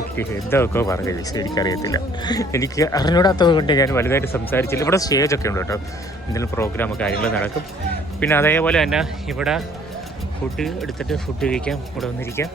ഓക്കെ, എന്തൊക്കെ പറഞ്ഞത് എനിക്കറിയത്തില്ല, എനിക്ക് അറിഞ്ഞൂടാത്തത് കൊണ്ട് ഞാൻ വലുതായിട്ട് സംസാരിച്ചില്ല. ഇവിടെ സ്റ്റേജൊക്കെ ഉണ്ട് കേട്ടോ, എന്തെങ്കിലും പ്രോഗ്രാമോ കാര്യങ്ങൾ നടക്കും. പിന്നെ അതേപോലെ തന്നെ ഇവിടെ ഫുഡ് എടുത്തിട്ട് ഫുഡ് കഴിക്കാം, ഇവിടെ വന്നിരിക്കാം.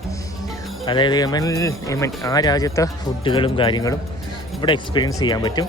അതായത് യമൻ ആ രാജ്യത്തെ ഫുഡുകളും കാര്യങ്ങളും ഇവിടെ എക്സ്പീരിയൻസ് ചെയ്യാൻ പറ്റും.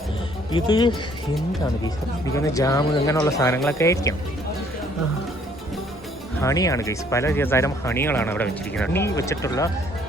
ഇത് എന്താണ് ഗൈസ്, ഇങ്ങനെ ജാമ് അങ്ങനെയുള്ള സാധനങ്ങളൊക്കെ ആയിരിക്കാം. ഹണിയാണ് ഗൈസ്, പല തരം ഹണികളാണ് അവിടെ വെച്ചിരിക്കുന്നത്. ഹണി വെച്ചിട്ടുള്ള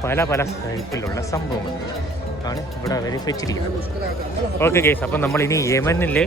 പല ടൈപ്പിലുള്ള സംഭവങ്ങൾ. ആണ് ഇവിടെ അവർ വെച്ചിരിക്കുന്നത്. ഓക്കെ ഗൈസ്, അപ്പം നമ്മളിനി യമനിലെ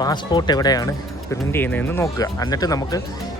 പാസ്പോർട്ട് എവിടെയാണ് പ്രിൻറ്റ് ചെയ്യുന്നതെന്ന് നോക്കുക. എന്നിട്ട് നമുക്ക്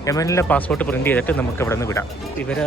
യമനിലെ പാസ്പോർട്ട് പ്രിൻറ്റ് ചെയ്തിട്ട് നമുക്ക് ഇവിടെ നിന്ന് വിടാം. ഇവരെ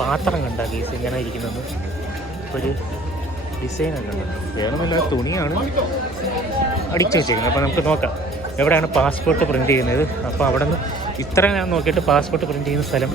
പാത്രം കണ്ട ഗൈസ് ഇങ്ങനെ ഇരിക്കുന്നത് ഒരു ഡിസൈനൊക്കെ ഉണ്ട്, വേറെ നല്ല തുണിയാണ് അടിച്ചു വെച്ചിരിക്കുന്നത്. അപ്പോൾ നമുക്ക് നോക്കാം എവിടെയാണ് പാസ്പോർട്ട് പ്രിൻറ്റ് ചെയ്യുന്നത്. അപ്പോൾ അവിടെ നിന്ന് ഇത്ര ഞാൻ നോക്കിയിട്ട് പാസ്പോർട്ട് പ്രിൻറ്റ് ചെയ്യുന്ന സ്ഥലം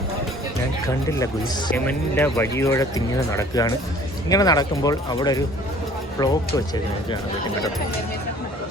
ഞാൻ കണ്ടില്ല ഗുയ്സ്. യമനിൻ്റെ വഴിയോടെ തിങ്ങനെ നടക്കുകയാണ്. ഇങ്ങനെ നടക്കുമ്പോൾ അവിടെ ഒരു ക്ലോക്ക് വെച്ചേക്കുന്നത് കാണാൻ പറ്റും കേട്ടോ.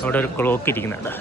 അവിടെ ഒരു ക്ലോക്ക് ഇരിക്കുന്നുണ്ട്.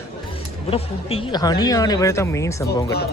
ഇവിടെ ഫുഡ് ഈ ഹണിയാണ് ഇവിടുത്തെ മെയിൻ സംഭവം കേട്ടോ.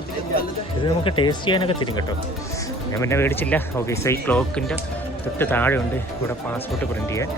ഇത് നമുക്ക് ടേസ്റ്റ് ചെയ്യാനൊക്കെ തരും കേട്ടോ. ഞാൻ പിന്നെ മേടിച്ചില്ല. ഓക്കെ, ഈ ക്ലോക്കിൻ്റെ തൊട്ട് താഴെ ഉണ്ട് ഇവിടെ പാസ്പോർട്ട് പ്രിൻറ്റ് ചെയ്യാൻ.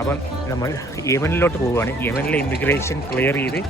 അപ്പം നമ്മൾ യമനിലോട്ട് പോവുകയാണ്. യമനിലെ ഇമിഗ്രേഷൻ ക്ലിയർ ചെയ്ത്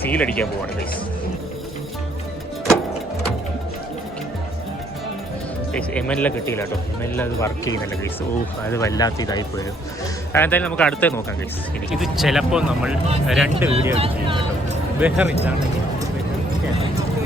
സീലടിക്കാൻ പോവുകയാണ് ഗൈസ്. യമനിലെ കിട്ടിയില്ല കേട്ടോ. യമനിൽ അത് വർക്ക് ചെയ്യുന്നില്ല ഗൈസ്. അത് വല്ലാത്ത ഇതായിപ്പോയി. എന്തായാലും നമുക്ക് അടുത്തേ നോക്കാം ഗൈസ്. ഇത് ചിലപ്പോൾ നമ്മൾ 2 വീഡിയോ എടുക്കും കേട്ടോ. ബഹറിനാണെങ്കിൽ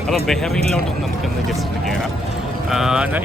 അപ്പോൾ ബഹറിനിലോട്ട് നമുക്കൊന്ന് ജസ്റ്റ് കയറാം.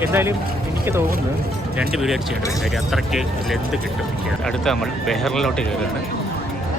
എന്തായാലും എനിക്ക് തോന്നുന്നു 2 വീഡിയോ ചെയ്യേണ്ടി വരും. കാര്യം അത്രയ്ക്ക് ലെന്ത് കിട്ടും. അടുത്ത് നമ്മൾ ബഹറിനിലോട്ട് കയറുകയാണ്.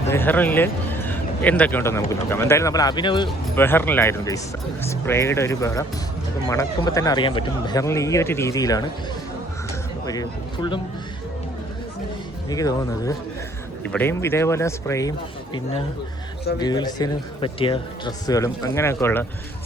ബഹറിനിൽ എന്തൊക്കെ ഉണ്ടെന്ന് നമുക്ക് നോക്കാം. എന്തായാലും നമ്മൾ അഭിനവ് ബഹറിനിലായിരുന്നു ഗൈസ്. സ്പ്രേയുടെ ഒരു ബഹളം അത് മണക്കുമ്പോൾ തന്നെ അറിയാൻ പറ്റും. ബഹറിനിൽ ഈ ഒരു രീതിയിലാണ് ഒരു ഫുള്ളും എനിക്ക് തോന്നുന്നത്. ഇവിടെയും ഇതേപോലെ സ്പ്രേയും പിന്നെ ഗേൾസിന് പറ്റിയ ഡ്രസ്സുകളും അങ്ങനെയൊക്കെയുള്ള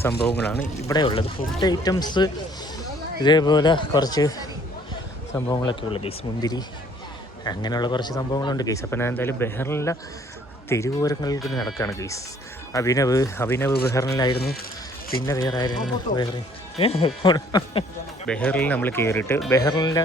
സംഭവങ്ങളാണ് ഇവിടെ ഉള്ളത്. ഫുഡ് ഐറ്റംസ് ഇതേപോലെ കുറച്ച് സംഭവങ്ങളൊക്കെ ഉള്ളു ഗൈസ്. മുന്തിരി അങ്ങനെയുള്ള കുറച്ച് സംഭവങ്ങളുണ്ട് ഗൈസ്. അപ്പം ഞാൻ എന്തായാലും ബഹറിനിലെ തെരുവോരങ്ങളിൽ കൂടി നടക്കുകയാണ് ഗൈസ്. അഭിനവ് ബഹറിനിലായിരുന്നു. പിന്നെ വേറെ ആയിരുന്നു ബഹറിൽ നമ്മൾ കയറിയിട്ട് ബഹറിനിലെ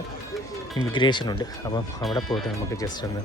ഇമിഗ്രേഷൻ ഉണ്ട്. അപ്പം അവിടെ പോയിട്ട് നമുക്ക് ജസ്റ്റ് ഒന്ന്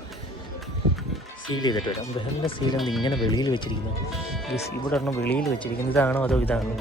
സീൽ ചെയ്തിട്ട് വരാം. ബഹറിൻ്റെ സീൽ എന്ത് ഇങ്ങനെ വെളിയിൽ വെച്ചിരിക്കുന്നത് ഗൈസ്. ഇവിടെ ഒരെണ്ണം വെളിയിൽ വെച്ചിരിക്കുന്നത് ഇതാണോ അതോ ഇതാണോ?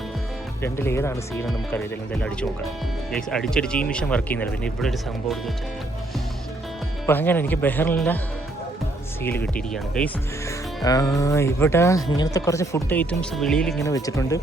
രണ്ടിൽ ഏതാണ് സീലെന്ന് നമുക്കറിയത്തില്ല. എന്തായാലും അടിച്ചു നോക്കാം ഗൈസ്. അടിച്ചടിച്ച് ഈ മിഷൻ വർക്ക് ചെയ്യുന്നില്ല. പിന്നെ ഇവിടെ ഒരു സംഭവം എടുത്ത് വെച്ചിട്ടുണ്ട്. അപ്പോൾ അങ്ങനെ എനിക്ക് ബഹറിനിലെ സീൽ കിട്ടിയിരിക്കുകയാണ് ഗൈസ്. ഇവിടെ ഇങ്ങനത്തെ കുറച്ച് ഫുഡ് ഐറ്റംസ് വെളിയിൽ ഇങ്ങനെ വെച്ചിട്ടുണ്ട്.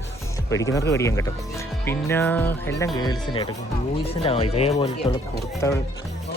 മേടിക്കുന്നവർക്ക് മേടിക്കാൻ കേട്ടോ. പിന്നെ എല്ലാം ഗേൾസിൻ്റെ ആയിട്ട് ബോയ്സിൻ്റെ ഇതേപോലത്തുള്ള കുർത്തകൾ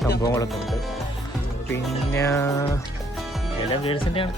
സംഭവങ്ങളൊക്കെ ഉണ്ട്. പിന്നെ എല്ലാം ഗേൾസിൻ്റെയാണ്.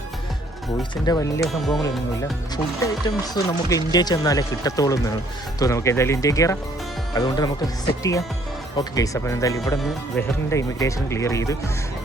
ബോയ്സിൻ്റെ വലിയ സംഭവങ്ങളൊന്നുമില്ല. ഫുഡ് ഐറ്റംസ് നമുക്ക് ഇന്ത്യയിൽ ചെന്നാലേ കിട്ടത്തോളം തോന്നുന്നു. നമുക്ക് എന്തായാലും ഇന്ത്യയിൽ കയറാം. അതുകൊണ്ട് നമുക്ക് സെറ്റ് ചെയ്യാം. ഓക്കെ ഗൈസ്, അപ്പോൾ എന്തായാലും ഇവിടെ നിന്ന് ബഹറിൻ്റെ ഇമിഗ്രേഷൻ ക്ലിയർ ചെയ്ത്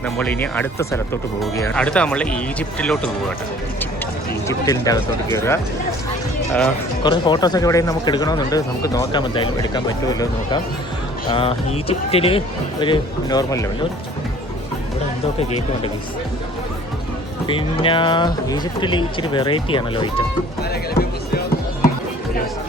നമ്മളിനി അടുത്ത സ്ഥലത്തോട്ട് പോവുകയാണ്. അടുത്ത നമ്മൾ ഈജിപ്തിലോട്ട് പോവുക കേട്ടോ. ഈജിപ്തിൻ്റെ അകത്തോട്ട് കയറുക. കുറച്ച് ഫോട്ടോസൊക്കെ ഇവിടെ നമുക്ക് എടുക്കണമെന്നുണ്ട്. നമുക്ക് നോക്കാം എന്തായാലും എടുക്കാൻ പറ്റുമല്ലോ നോക്കാം. ഈജിപ്തിൽ ഒരു നോർമൽ ലെവൽ ഇവിടെ എന്തൊക്കെ കേൾക്കുന്നുണ്ട് ഗൈസ്. പിന്നെ ഈജിപ്തിൽ ഇച്ചിരി വെറൈറ്റി ആണല്ലോ ഐറ്റം.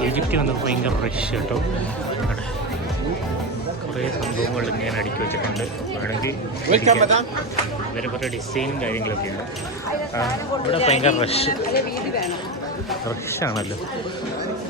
ഈജിപ്തിൽ വന്നപ്പോൾ ഭയങ്കര ഫ്രഷ് കേട്ടോ. കുറേ സംഭവങ്ങൾ ഇങ്ങനെ അടുക്കി വെച്ചിട്ടുണ്ട്. വേണമെങ്കിൽ വേറെ കുറേ ഡിസൈനും കാര്യങ്ങളൊക്കെയാണ്. ഇവിടെ ഭയങ്കര റഷാണല്ലോ.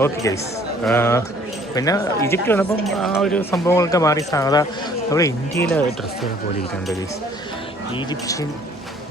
ഓക്കെ ഗൈസ്, പിന്നെ ഈജിപ്റ്റ് വന്നപ്പം ആ ഒരു സംഭവങ്ങളൊക്കെ മാറി സാധാ നമ്മുടെ ഇന്ത്യയിലെ ഡ്രസ്സുകൾ പോലെ ഇരിക്കുന്നുണ്ട് ഗൈസ്. ഈജിപ്ഷ്യൻ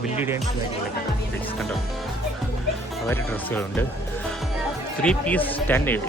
ബെല്ലി ഡാൻസ് കാര്യങ്ങളൊക്കെ ഗൈസ് കണ്ടോ. അവരുടെ ഡ്രസ്സുകളുണ്ട്. 3 പീസ് 10 AD.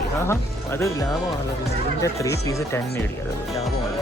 അത് ലാഭമാണല്ലോ. ഇതിൻ്റെ 3 പീസ് 10 AD. അത് ലാഭമാണ്.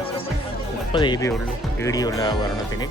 30 AD ഉള്ള ആ വർണ്ണത്തിന്.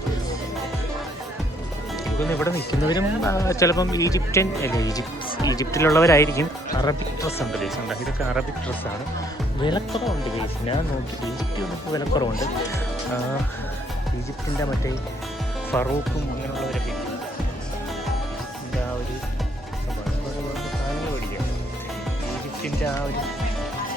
എനിക്കൊന്ന് ഇവിടെ നിൽക്കുന്നവരും ചിലപ്പം ഈജിപ്തിലുള്ളവരായിരിക്കും. അറബിക് ഡ്രസ്സ് ഉണ്ട് ഗൈസ്. ഉണ്ട്, ഇതൊക്കെ അറബിക് ഡ്രസ്സാണ്. വിലക്കുറവുണ്ട് ഗൈസ്. ഞാൻ നോക്കി ഈജിപ്തിൽ വന്നപ്പോൾ വിലക്കുറവുണ്ട്. ഈജിപ്തിൻ്റെ മറ്റേ ഫറൂഖും അങ്ങനെയുള്ളവരൊക്കെ ഇതിൻ്റെ ആ ഒരു സാധനങ്ങൾ മേടിക്കാം. ഈജിപ്തിൻ്റെ ആ ഒരു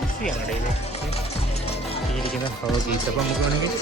മിക്സിയാണ് ഇടയിൽ ഇരിക്കുന്ന ഗീസ്. അപ്പോൾ നമുക്ക് വേണമെങ്കിൽ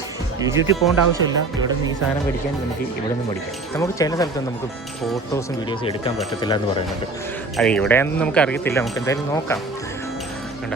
ഈജിപ്തിൽ പോകേണ്ട ആവശ്യമില്ല. ഇവിടെ നിന്ന് ഈ സാധനം മേടിക്കാൻ നമുക്ക് ഇവിടെ നിന്ന് മേടിക്കാം. നമുക്ക് ചില സ്ഥലത്ത് നമുക്ക് ഫോട്ടോസും വീഡിയോസും എടുക്കാൻ പറ്റത്തില്ല എന്ന് പറയുന്നുണ്ട്. അത് എവിടെയാണെന്ന് നമുക്ക് അറിയത്തില്ല. നമുക്ക് എന്തായാലും നോക്കാം. കണ്ട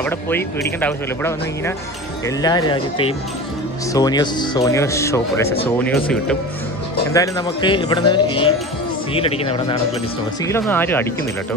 അവിടെ പോയി മേടിക്കേണ്ട ആവശ്യമില്ല. ഇവിടെ വന്നു കഴിഞ്ഞാൽ എല്ലാ രാജ്യത്തെയും സോനിയോസ് കിട്ടും. എന്തായാലും നമുക്ക് ഇവിടെ നിന്ന് ഈ സീലടിക്കുന്ന എവിടെ നിന്നാണ് ലിസ്റ്റ്. സീലൊന്നും ആരും അടിക്കുന്നില്ല കേട്ടോ.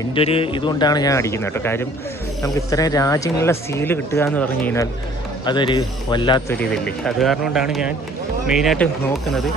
എൻ്റെ ഒരു ഇതുകൊണ്ടാണ് ഞാൻ അടിക്കുന്നത് കേട്ടോ. കാര്യം നമുക്ക് ഇത്രയും രാജ്യങ്ങളിലെ സീല് കിട്ടുക എന്ന് പറഞ്ഞു കഴിഞ്ഞാൽ അതൊരു വല്ലാത്തൊരു ഇതില്ലേ. അത് കാരണം കൊണ്ടാണ് ഞാൻ മെയിനായിട്ട് നോക്കുന്നത്.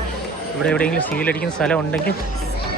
ഇവിടെ എവിടെയെങ്കിലും സീലടിക്കുന്ന സ്ഥലം ഉണ്ടെങ്കിൽ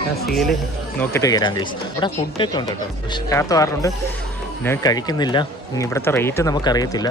ഞാൻ സീല് നോക്കിയിട്ട് കയറാൻ കഴിയും. ഇവിടെ ഫുഡൊക്കെ ഉണ്ട് കേട്ടോ. ഇഷ്ടമാകാത്ത വാറുണ്ട്. ഞാൻ കഴിക്കുന്നില്ല. ഇവിടുത്തെ റേറ്റ് നമുക്കറിയത്തില്ല.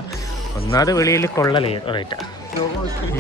ഒന്നാമത് വെളിയിൽ കൊള്ള റേറ്റാണ്.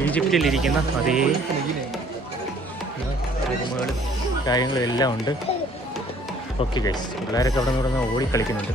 ഈജിപ്തിലിരിക്കുന്ന അതേ കാര്യങ്ങളും എല്ലാം ഉണ്ട്. ഓക്കെ ഗൈസ്, പിള്ളേരൊക്കെ അവിടെ നിന്ന് ഓടിക്കളിക്കുന്നുണ്ട്.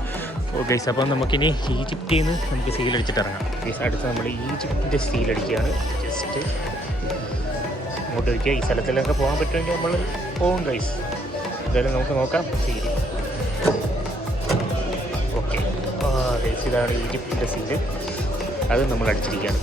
ഓ ഗൈസ്, അപ്പം നമുക്കിനി ഈജിപ്തിൽ നിന്ന് നമുക്ക് സീലടിച്ചിട്ട് ഇറങ്ങാം. ഗൈസ്, അടുത്ത് നമ്മൾ ഈജിപ്തിൻ്റെ സീലടിക്കുകയാണ്. ജസ്റ്റ് അങ്ങോട്ട് വയ്ക്കുക. ഈ സ്ഥലത്തിലൊക്കെ പോകാൻ പറ്റുമെങ്കിൽ നമ്മൾ പോകും ഗൈസ്. എന്തായാലും നമുക്ക് നോക്കാം സീല്. ഓക്കെ ഗൈസ്, ഇതാണ് ഈജിപ്തിൻ്റെ സീല്. അത് നമ്മൾ അടിച്ചിരിക്കുകയാണ്.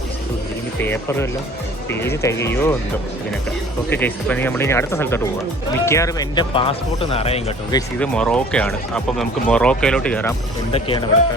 ഇതിന് പേപ്പറും എല്ലാം പേജ് തികയോ ഉണ്ടോ ഇതിനൊക്കെ. ഓക്കെ ഗൈസ്, അപ്പം നമ്മളിനി അടുത്ത സ്ഥലത്തോട്ട് പോകാം. മിക്കവാറും എൻ്റെ പാസ്പോർട്ട് നിറയും കേട്ടോ ഗൈസ്. ഇത് മൊറോക്കയാണ്. അപ്പം നമുക്ക് മൊറോക്കയിലോട്ട് കയറാം. എന്തൊക്കെയാണ് ഇവിടുത്തെ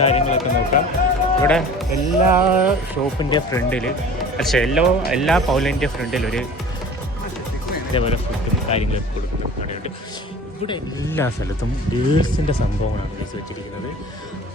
കാര്യങ്ങളൊക്കെ നോക്കാം. ഇവിടെ എല്ലാ ഷോപ്പിൻ്റെ ഫ്രണ്ടിൽ, പക്ഷേ എല്ലാ പൗലൻ്റെ ഫ്രണ്ടിൽ ഒരു ഇതേപോലെ ഫുഡും കാര്യങ്ങളൊക്കെ കൊടുക്കുന്ന കടയുണ്ട്. ഇവിടെ എല്ലാ സ്ഥലത്തും ഗേൾസിൻ്റെ സംഭവങ്ങളാണ് ഗൈസ് വെച്ചിരിക്കുന്നത്.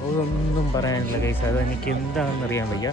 അതൊന്നും പറയാനില്ല ഗൈസ്. അത് എനിക്ക് എന്താണെന്ന് അറിയാൻ വയ്യ.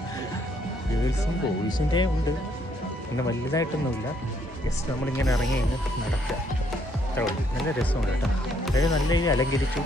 ഗേൾസും ബോയ്സിൻ്റെ ഉണ്ട്, പിന്നെ വലുതായിട്ടൊന്നുമില്ല. ജസ്റ്റ് നമ്മളിങ്ങനെ ഇറങ്ങി കഴിഞ്ഞ് നടക്കുക, അത്ര ഉള്ളൂ. നല്ല രസമുണ്ട് കേട്ടോ. അതായത് നല്ല ഈ അലങ്കരിച്ചു.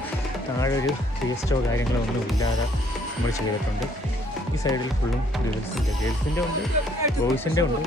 താഴെ ഒരു വേസ്റ്റോ കാര്യങ്ങളോ ഒന്നും ഇല്ലാതെ നമ്മൾ ചെയ്തിട്ടുണ്ട്. ഈ സൈഡിൽ ഫുള്ളും ഗേൾസിൻ്റെ ഉണ്ട്, ബോയ്സിൻ്റെ ഉണ്ട്.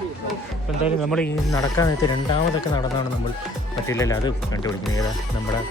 അപ്പോൾ എന്തായാലും നമ്മൾ ഈ നടക്കാൻ നേരത്തെ രണ്ടാമതൊക്കെ നടന്നാണ് നമ്മൾ മറ്റില്ലല്ലോ അത് കണ്ടുപിടിക്കുന്നത്. ഏതാ നമ്മുടെ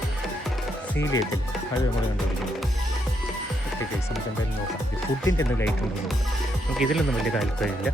സീലിയത്തിൽ അത് നമ്മൾ കണ്ടുപിടിക്കുന്നത്. ഓക്കെ ഗൈസ്, നമുക്ക് എന്തായാലും നോക്കാം. ഈ ഫുഡിൻ്റെ എന്തെങ്കിലും ലൈറ്റ് ഉണ്ടോ നോക്കാം. നമുക്ക് ഇതിലൊന്നും വലിയ താല്പര്യമില്ല.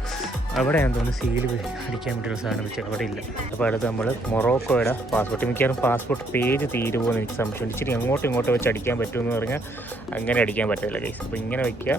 അവിടെ ഞാൻ തോന്നുന്നു സീല് അടിക്കാൻ വേണ്ടിയുള്ള സാധനം വെച്ച് അവിടെ ഇല്ല. അപ്പോൾ അടുത്ത് നമ്മൾ മൊറോക്കോയുടെ പാസ്പോർട്ട്, മിക്കവാറും പാസ്പോർട്ട് പേജ് തീരുമോ എന്ന് എനിക്ക് സംശയമുണ്ട്. ഇച്ചിരി അങ്ങോട്ടും ഇങ്ങോട്ടും വെച്ച് അടിക്കാൻ പറ്റുമെന്ന് പറഞ്ഞാൽ അങ്ങനെ അടിക്കാൻ പറ്റില്ല ഗൈസ്. അപ്പോൾ ഇങ്ങനെ വയ്ക്കുക,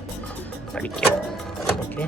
അടിക്കുക. ഓക്കെ,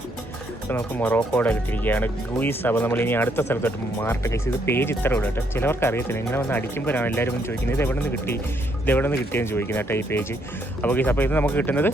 അപ്പോൾ നമുക്ക് മൊറോക്കോടെ കിട്ടിയിരിക്കുകയാണ് ഗൂയിസ്. അപ്പോൾ നമ്മളിനി അടുത്ത സ്ഥലത്തോട്ട് മാറട്ടെ ഗൈസ്. ഇത് പേജ് ഇത്ര ഉള്ളൂ കേട്ടോ. ചിലവർക്ക് അറിയത്തില്ല. ഇങ്ങനെ വന്ന് അടിക്കുമ്പോഴാണ് എല്ലാവരും വന്ന് ചോദിക്കുന്നത് ഇത് എവിടെ നിന്ന് കിട്ടിയെന്ന് ചോദിക്കുന്നത് കേട്ടോ ഈ പേജ്. അപ്പോൾ ഗൈസ്, അപ്പോൾ ഇത് നമുക്ക് കിട്ടുന്നത്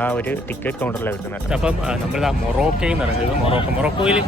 ആ ഒരു ടിക്കറ്റ് കൗണ്ടറിലാണ് കിട്ടുന്നത്. അപ്പം നമ്മൾ ആ മൊറോക്കയിൽ നിന്ന് ഇറങ്ങുന്നത്. മൊറോക്കോയിൽ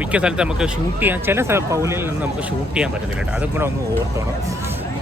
മിക്ക സ്ഥലത്ത് നമുക്ക് ഷൂട്ട് ചെയ്യാൻ, ചില പൗലിൽ നിന്ന് നമുക്ക് ഷൂട്ട് ചെയ്യാൻ പറ്റുന്നില്ല കേട്ടോ. അതും കൂടെ ഒന്ന് ഓർത്തോണം.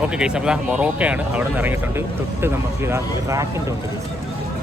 ഓക്കെ ഗൈസ്, അപ്പോൾ ആ മൊറോക്കയാണ്. അവിടെ നിന്ന് ഇറങ്ങിയിട്ടുണ്ട്. തൊട്ട് നമുക്ക് ഇറാഖിൻ്റെ ഉണ്ട് ഗൈസ്.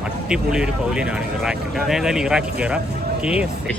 അടിപൊളി ഒരു പൗലിയനാണ് ഇറാഖിൻ്റെ. അതായത് ഇറാഖിൽ കയറാം.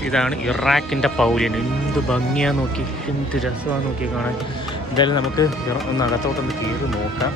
ഇതാണ് ഇറാഖിൻ്റെ പൗലിയൻ. എന്ത് ഭംഗിയാന്ന് നോക്കി, എന്ത് രസമാണെന്ന് നോക്കി കാണാൻ. എന്തായാലും നമുക്ക് ഒന്ന് അകത്തോട്ടൊന്ന് കയറി നോക്കാം.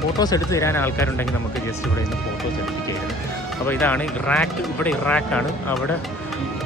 ഫോട്ടോസ് എടുത്ത് തരാൻ ആൾക്കാരുണ്ടെങ്കിൽ നമുക്ക് ജസ്റ്റ് ഇവിടെ നിന്ന് ഫോട്ടോസ് എടുപ്പിക്കായിരുന്നു. അപ്പോൾ ഇതാണ് ഇറാഖ്. ഇവിടെ ഇറാഖാണ്, അവിടെ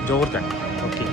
ജോർദാൻ. ഓക്കെ,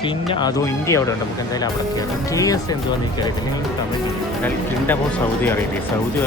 പിന്നെ അതോ ഇന്ത്യ അവിടെ ഉണ്ട്. നമുക്ക് എന്തായാലും അവിടെ കയറാം. KS എന്തുവാന്ന് എനിക്കറിയത്തില്ല. നിങ്ങൾ കമൻറ്റ് എന്നാൽ കിണ്ടബോ സൗദി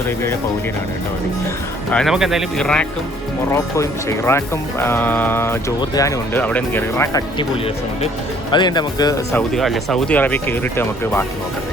അറേബ്യയുടെ പൗലിയനാണ് കേട്ടോ അത്. നമുക്ക് എന്തായാലും ഇറാഖും മൊറോക്കോയും, ഇറാഖും ജോർദാനും ഉണ്ട്. അവിടെ നിന്ന് കയറി. ഇറാഖ് അടിപൊളി രസമുണ്ട്. അത് കഴിഞ്ഞ് നമുക്ക് സൗദി അറേബ്യ കയറിയിട്ട് നമുക്ക് ബാക്കി നോക്കാം.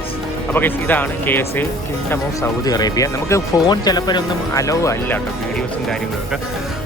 അപ്പോൾ ഇതാണ് KS kingdom of Saudi Arabia. നമുക്ക് ഫോൺ ചിലപ്പോഴൊന്നും അലോ അല്ല കേട്ടോ, വീഡിയോസും കാര്യങ്ങളൊക്കെ.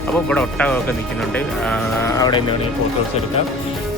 അപ്പോൾ ഇവിടെ ഒട്ടകമൊക്കെ നിൽക്കുന്നുണ്ട്. അവിടെ എന്താണ് ഫോട്ടോസ് എടുക്കാം.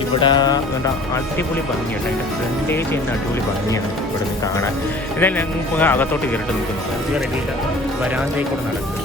ഇവിടെ എന്താ അടിപൊളി ഭംഗിയുണ്ട്. അതിൻ്റെ ഫ്രണ്ടേജ് ചെയ്യുന്ന അടിപൊളി ഭംഗിയാണ് ഇവിടെ നിന്ന് കാണാൻ. എന്തായാലും ഞങ്ങൾക്ക് അകത്തോട്ട് കയറിയിട്ട് നോക്കുന്നു. സൗദി അറേബ്യയിലെ വരാന്തയിൽ കൂടെ നടക്കുന്നത്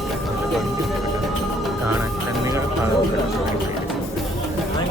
കാണാൻ കണ്ണുകൾ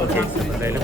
ഓക്കെ. എന്തായാലും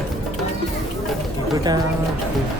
ഇവിടെ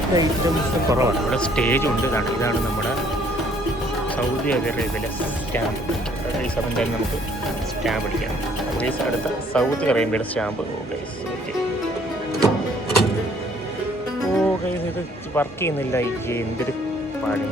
ഫുഡ് ഐറ്റംസ് കുറവാണ്. ഇവിടെ സ്റ്റേജുണ്ട്. ഇതാണ് നമ്മുടെ സൗദി അറേബ്യയിലെ സ്റ്റാമ്പ്. അപ്പം എന്തായാലും നമുക്ക് സ്റ്റാമ്പ് അടിക്കാം. ഗൈസ്, അടുത്ത സൗദി അറേബ്യയുടെ സ്റ്റാമ്പ്. ഓക്കെ, ഗൈസ്, ഇത് വർക്ക് ചെയ്യുന്നില്ല. എന്തൊരു പണി.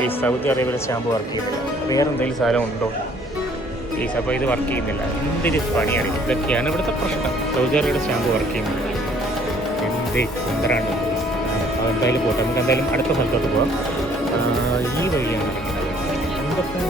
ഈ സൗദി അറേബ്യയിലെ സ്റ്റാമ്പ് വർക്ക് ചെയ്യുന്നില്ല. വേറെ എന്തെങ്കിലും സാധനം ഉണ്ടോ ഗൈസ്? അപ്പോൾ ഇത് വർക്ക് ചെയ്യുന്നില്ല. എന്തൊരു പണിയാണ്. ഇതൊക്കെയാണ് ഇവിടുത്തെ പ്രശ്നം. സൗദി അറേബ്യയുടെ സ്റ്റാമ്പ് വർക്ക് ചെയ്യുന്നില്ല. എന്ത് എന്താണ്. അതെന്തായാലും പോട്ടെ. നമുക്ക് എന്തായാലും അടുത്ത സ്ഥലത്തോട്ട് പോകാം. ഈ വഴിയാണ് എന്തൊക്കെ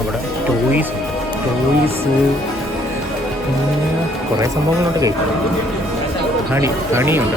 അവിടെ ടോയ്സ് കുറേ സംഭവങ്ങളുണ്ട് കഴിക്കുന്നത്. ഹണിയുണ്ട്.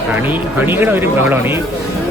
ഹണിയുടെ ഒരു ബഹളമാണ്.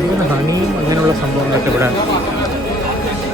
ഈ ഹണിയും അങ്ങനെയുള്ള സംഭവങ്ങളൊക്കെ ഇവിടെ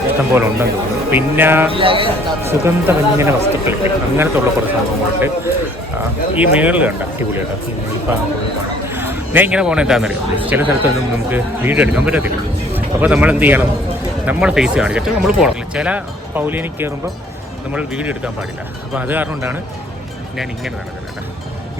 ഇഷ്ടംപോലെ ഉണ്ടെന്ന് തോന്നുന്നു. പിന്നെ സുഗന്ധവ്യഞ്ജന വസ്തുക്കൾ അങ്ങനത്തെ ഉള്ള കുറേ സംഭവങ്ങളുണ്ട്. ഈ മേളിൽ കണ്ട അടിപൊളിയായിട്ട് ഈ മേൽപ്പാകം കാണാം. ഞാൻ ഇങ്ങനെ പോകണം എന്താണെന്നറിയാം. ചില സ്ഥലത്തൊന്നും നമുക്ക് വീഡിയോ എടുക്കാൻ പറ്റത്തില്ല. അപ്പോൾ നമ്മൾ എന്ത് ചെയ്യണം, നമ്മുടെ ഫേസ് കാണിച്ചിട്ട് നമ്മൾ പോകണം. ചില പൗലിയനിൽ കയറുമ്പോൾ നമ്മൾ വീഡിയോ എടുക്കാൻ പാടില്ല. അപ്പോൾ അത് കാരണം കൊണ്ടാണ് ഞാൻ ഇങ്ങനെ നടക്കുന്നത്.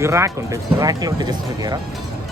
ഇറാഖുണ്ട്. ഇറാഖിലോട്ട് ജസ്റ്റ് കയറാം.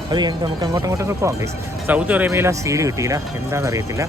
അത് കഴിഞ്ഞ് നമുക്ക് അങ്ങോട്ടൊക്കെ പോകാം ഗൈസ്. സൗദി അറേബ്യയിൽ ആ സീൽ കിട്ടിയില്ല. എന്താണെന്നറിയത്തില്ല,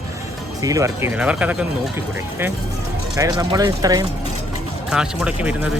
സീൽ വർക്ക് ചെയ്യുന്നില്ല. അവർക്ക് അതൊക്കെ ഒന്ന് നോക്കിക്കൂടെ? കാര്യം നമ്മൾ ഇത്രയും കാശ് മുടക്കി വരുന്നത്,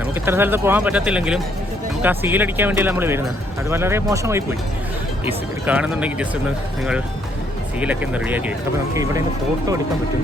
നമുക്ക് ഇത്ര സ്ഥലത്ത് പോകാൻ പറ്റത്തില്ലെങ്കിലും നമുക്ക് ആ സീലടിക്കാൻ വേണ്ടിയല്ല നമ്മൾ വരുന്നത്. അത് വളരെ മോശമായി പോയി. ഈ കാണുന്നുണ്ടെങ്കിൽ ജസ്റ്റ് ഒന്ന് നിങ്ങൾ സീലൊക്കെ ഒന്ന് റെഡിയാക്കി വെക്കും. അപ്പോൾ നമുക്ക് ഇവിടെ നിന്ന് ഫോട്ടോ എടുക്കാൻ പറ്റും,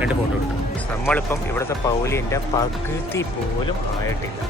2 ഫോട്ടോ എടുക്കാം. നമ്മളിപ്പം ഇവിടുത്തെ പൗലിൻ്റെ പകുതി പോലും ആയിട്ടില്ല.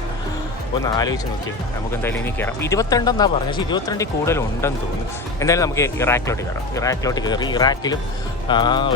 ഒന്ന് ആലോചിച്ച് നോക്കി. നമുക്ക് എന്തായാലും ഇനി കയറാം. 22 എന്നാണ് പറഞ്ഞത്, പക്ഷേ 22 കൂടുതലുണ്ടെന്ന് തോന്നുന്നു. എന്തായാലും നമുക്ക് ഇറാഖിലോട്ട് കയറാം. ഇറാഖിലോട്ട് കയറി ഇറാഖിലും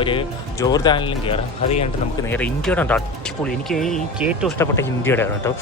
ഒരു ജോർദാനിലും കയറാം. അത് കഴിഞ്ഞിട്ട് നമുക്ക് നേരെ ഇന്ത്യയുടെ ഉണ്ട് അടിപൊളി. എനിക്ക് ഏറ്റവും ഇഷ്ടപ്പെട്ട ഇന്ത്യയുടെ ആണ് കേട്ടോ.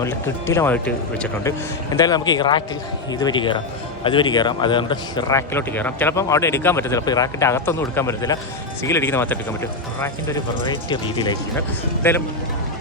നല്ല കിട്ടിലമായിട്ട് വെച്ചിട്ടുണ്ട്. എന്തായാലും നമുക്ക് ഇറാഖിൽ ഇതുവഴി കയറാം, അതുവഴി കയറാം. അതുകൊണ്ട് ഇറാഖിലോട്ട് കയറാം. ചിലപ്പം അവിടെ എടുക്കാൻ പറ്റത്തില്ല. അപ്പോൾ ഇറാഖിൻ്റെ അകത്തൊന്നും എടുക്കാൻ പറ്റത്തില്ല, സീലടിക്കുന്ന മാത്രം എടുക്കാൻ പറ്റും. ഇറാഖിൻ്റെ ഒരു വെറൈറ്റി രീതിയിലായിരിക്കുന്നത്. എന്തായാലും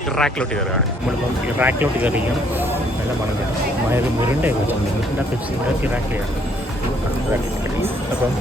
ഇറാഖിലോട്ട് കയറുകയാണ്. നമ്മളിപ്പം ഇറാഖിലോട്ട് കയറിയാണ്. നല്ല മണം മഴ മുരുണ്ട ഇറാഖിലാണ്. അപ്പം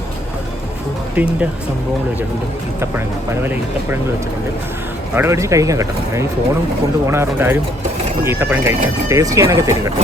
ഫുഡിൻ്റെ സംഭവങ്ങൾ വെച്ചിട്ടുണ്ട്. ഈത്തപ്പഴങ്ങൾ, പല പല ഈത്തപ്പഴങ്ങൾ വെച്ചിട്ടുണ്ട്. അവിടെ മേടിച്ച് കഴിക്കാൻ കേട്ടോ. ഈ ഫോണും കൊണ്ട് പോകാറുണ്ട്. ആരും ഈത്തപ്പഴം കഴിക്കാൻ ടേസ്റ്റ് ചെയ്യാനൊക്കെ തരും കേട്ടോ.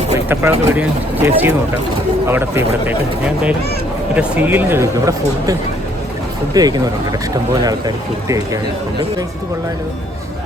അപ്പോൾ ഈത്തപ്പഴമൊക്കെ വേണ്ടി ഞാൻ ടേസ്റ്റ് ചെയ്ത് നോക്കാം. അവിടത്തെ ഇവിടത്തേക്ക് ഞാൻ എന്തായാലും ഇവിടെ സീലിൻ്റെ കഴിക്കും. ഇവിടെ ഫുഡ് കഴിക്കുന്നവരുണ്ട്. ഇഷ്ടംപോലെ ആൾക്കാർ ഫുഡ് കഴിക്കാനുണ്ട്. ഇത് കൊള്ളാലോ.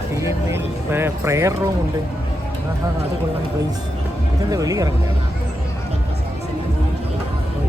സീലിൽ പ്രെയർ റൂമുണ്ട്. അത് കൊള്ളാൻ പ്രൈസ്. ഇതെന്താ വെളി ഇറങ്ങുന്നതാണ്.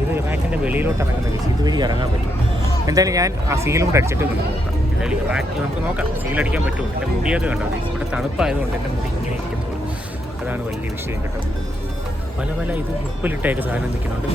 ഇത് ഇറാഖിൻ്റെ വെളിയിലോട്ട് ഇറങ്ങുന്ന കേസ്. ഇതുവഴി ഇറങ്ങാൻ പറ്റും. എന്തായാലും ഞാൻ ആ സീലോട്ട് അടിച്ചിട്ട് നമുക്ക് നോക്കാം. എന്തായാലും ഇറാഖിൽ നമുക്ക് നോക്കാം സീലടിക്കാൻ പറ്റുമോ. എൻ്റെ മുടിയൊക്കെ കണ്ടോ. ഇവിടെ തണുപ്പായതുകൊണ്ട് എൻ്റെ മുടി ഇങ്ങനെ ഇരിക്കത്തുള്ളൂ. അതാണ് വലിയ വിഷയം കേട്ടോ. പല പല ഇത് ഉപ്പിലിട്ടേക്ക് സാധനം നിൽക്കുന്നുണ്ട്.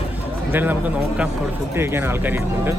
എന്തായാലും നമുക്ക് നോക്കാം. അവിടെ ഫുഡ് കഴിക്കാൻ ആൾക്കാർ ഇരിക്കുന്നുണ്ട്.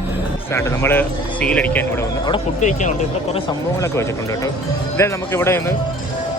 സ്റ്റാർട്ട് നമ്മൾ സീലടിക്കാൻ ഇവിടെ വന്നു. അവിടെ ഫുഡ് കഴിക്കാനുണ്ട്. ഇവിടെ കുറേ സംഭവങ്ങളൊക്കെ വെച്ചിട്ടുണ്ട് കേട്ടോ. എന്തായാലും നമുക്കിവിടെ നിന്ന്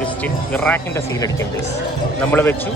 ജസ്റ്റ് ഇറാഖിൻ്റെ സീലടിക്കാം. നമ്മൾ വെച്ചു.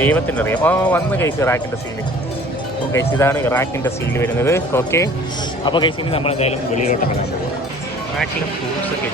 ദൈവത്തിനറിയാം. വന്ന് കഴിച്ച് ഇറാഖിൻ്റെ സീല്. ഓക്കെ, ഇതാണ് ഇറാഖിൻ്റെ സീല് വരുന്നത്. ഓക്കെ, അപ്പോൾ കഴിച്ച് ഇനി നമ്മളെന്തായാലും വെളിയിലോട്ട് ഇറങ്ങാൻ പോകും. ഇറാഖിലെ ഫ്രൂട്ട്സൊക്കെ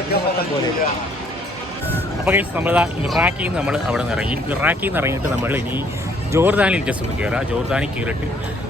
എന്തുമാത്രം പോലെ. അപ്പോൾ കഴിച്ച് നമ്മളിതാ ഇറാഖിൽ നിന്ന് നമ്മൾ അവിടെ നിന്ന് ഇറങ്ങി. ഇറാഖിൽ നിന്ന് ഇറങ്ങിയിട്ട് നമ്മൾ ഇനി ജോർദാനിൽ ജസ്റ്റ് ഒന്ന് കയറാം. ജോർദാനിൽ കയറിയിട്ട്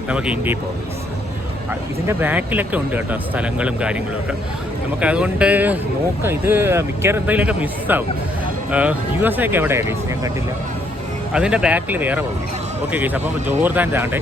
നമുക്ക് ഇന്ത്യയിൽ പോകാം. ഇതിൻ്റെ ബാക്കിലൊക്കെ ഉണ്ട് കേട്ടോ സ്ഥലങ്ങളും കാര്യങ്ങളുമൊക്കെ. നമുക്കതുകൊണ്ട് നോക്കാം. ഇത് മിക്കവാറും എന്തെങ്കിലുമൊക്കെ മിസ്സാവും. USA ഒക്കെ എവിടെയാണ് കേസ് ഞാൻ കണ്ടില്ല. അതിൻ്റെ ബാക്കിൽ വേറെ പോകും. ഓക്കെ കേസ്, അപ്പം ജോർദാൻ താണ്ടെ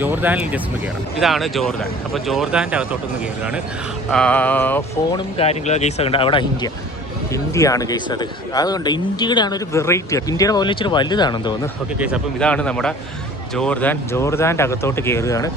ജോർദാനിൽ ജസ്റ്റ് ഒന്ന് കയറാം. ഇതാണ് ജോർദാൻ. അപ്പോൾ ജോർദാൻ്റെ അകത്തോട്ടൊന്ന് കയറുകയാണ്. ഫോണും കാര്യങ്ങളും കേസ് ഉണ്ട്. അവിടെ ഇന്ത്യയാണ് കേസ്. അതുകൊണ്ട് ഇന്ത്യയുടെ ആണ് ഒരു വെറൈറ്റി. ഇന്ത്യയുടെ പോലെ ഇച്ചിരി വലുതാണെന്ന് തോന്നുന്നു. ഓക്കെ കേസ്, അപ്പം ഇതാണ് നമ്മുടെ ജോർദാൻ്റെ അകത്തോട്ട് കയറുകയാണ്.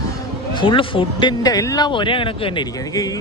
ഫുള്ള് ഫുഡിൻ്റെ എല്ലാം ഒരേ കണക്ക് തന്നെ ഇരിക്കും. എനിക്ക് ഈ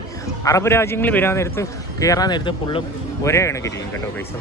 അറബ് രാജ്യങ്ങളിൽ വരാൻ നേരത്ത് കയറാൻ നേരത്ത് ഫുള്ളും ഒരേ കണക്കിരിക്കും കേട്ടോ പൈസ.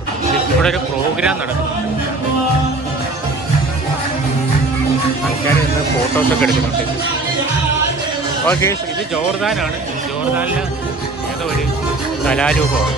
ഇവിടെ ഒരു പ്രോഗ്രാം നടക്കുന്നുണ്ട്. ആൾക്കാർ ഇന്ന് ഫോട്ടോസൊക്കെ എടുക്കുന്നുണ്ട്. ഓക്കെ, ഇത് ജോർദാനാണ്. ജോർദാനിലെ ഏതോ ഒരു കലാരൂപമാണ്.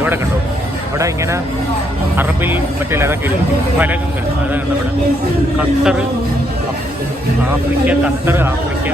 ഇവിടെ കണ്ടോ, ഇവിടെ ഇങ്ങനെ അറബിൽ മറ്റേ അതൊക്കെ ഫലകങ്ങൾ. അതാണ് ഇവിടെ ഖത്തർ ആഫ്രിക്ക.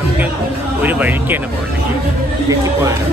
നമുക്ക് ഒരു വഴിക്ക് തന്നെ പോകണമെങ്കിൽ തെറ്റിപ്പോയിട്ട്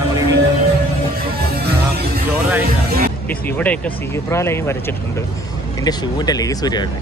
നമ്മളിനി ജോർദാനിൽ ഇവിടെയൊക്കെ സീബ്ര ലൈൻ വരച്ചിട്ടുണ്ട്. എൻ്റെ ഷൂവിൻ്റെ ലേസ് വരികയാണ്.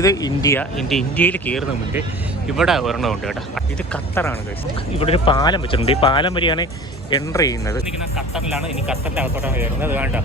ഇത് ഇന്ത്യയിൽ കയറുന്ന മുന്നേ ഇവിടെ ഒരെണ്ണമുണ്ട് കേട്ടോ. ഇത് ഖത്തറാണ്. ഇവിടെ ഒരു പാലം വെച്ചിട്ടുണ്ട്. ഈ പാലം വരെയാണ് എൻ്റർ ചെയ്യുന്നത്. ഇങ്ങനെ ഖത്തറിലാണ്. ഇനി ഖത്തറിൻ്റെ അകത്തോട്ടാണ് കയറുന്നത്. വേണ്ട,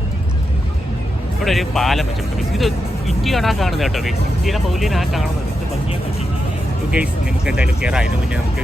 ഇവിടെ ഒരു പാലം വെച്ചിട്ടുണ്ട്. ഇത് ഇന്ത്യയാണ് കാണുന്നത് കേട്ടോ. ഇന്ത്യയുടെ പൗലിയാണ് കാണുന്നത്. ഇത് ഭംഗിയാണ്. ഗൈസ്, നമുക്ക് എന്തായാലും കയറാം. അതിന് മുന്നേ നമുക്ക്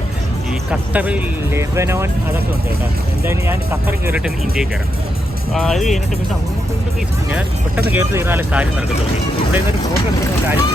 ഈ ഖത്തർ, ലെബനോൻ അതൊക്കെ ഉണ്ട് കേട്ടോ. എന്തായാലും ഞാൻ ഖത്തർ കയറിയിട്ട് ഇന്ത്യയിൽ കയറാം. അത് കഴിഞ്ഞിട്ട് പിന്നെ അങ്ങോട്ട് ഞാൻ പെട്ടെന്ന് കയറി തീരാനുള്ള കാര്യം നടക്കത്തുള്ളൂ. ഇവിടെ നിന്നൊരു ഫോട്ടോ എടുക്കുന്ന കാര്യം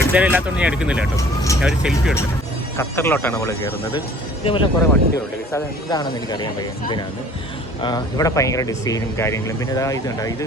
എടുത്താലും ഇല്ലാത്തതുകൊണ്ട് ഞാൻ എടുക്കുന്നില്ല കേട്ടോ. ഞാൻ ഒരു സെൽഫി എടുത്തിട്ട് ഖത്തറിലോട്ടാണ് നമ്മൾ കയറുന്നത്. ഇതേപോലെ കുറേ വണ്ടികളുണ്ട്. അത് എന്താണെന്ന് എനിക്കറിയാൻ വയ്യ എന്തിനാണ്. ഇവിടെ ഭയങ്കര ഡിസൈനും കാര്യങ്ങളും. പിന്നെ ഇതുണ്ട്, ഇത്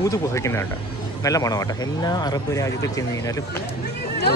ഊത് പുകയ്ക്കുന്നുണ്ട്. നല്ല മണം കേട്ടോ. എല്ലാ അറബ് രാജ്യത്തിൽ ചെന്ന് കഴിഞ്ഞാലും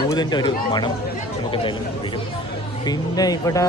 ഊതിൻ്റെ ഒരു മണം നമുക്ക് എന്തായാലും വരും. പിന്നെ ഇവിടെ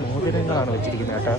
മോതിരങ്ങളാണ് വെച്ചിരിക്കുന്നത് കേട്ടോ.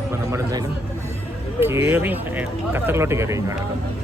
അപ്പോൾ നമ്മളെന്തായാലും കയറി ഖത്തറിലോട്ട് കയറിയിരിക്കുകയാണ്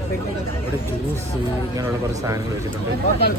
കേട്ടോ. ഇവിടെ ജ്യൂസ് ഇങ്ങനെയുള്ള കുറച്ച് സാധനങ്ങൾ വെച്ചിട്ടുണ്ട്.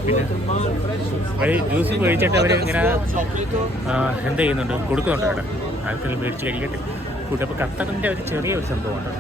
പിന്നെ അവർ ജ്യൂസ് കഴിച്ചിട്ട് അവർ ഇങ്ങനെ എന്ത് ചെയ്യുന്നുണ്ട്, കൊടുക്കുന്നുണ്ട് കേട്ടോ. ആൾക്കാർ മേടിച്ച് കഴിക്കട്ടെ ഫുഡ്. അപ്പോൾ ഖത്തറിൻ്റെ ഒരു ചെറിയൊരു സംഭവമാണ്.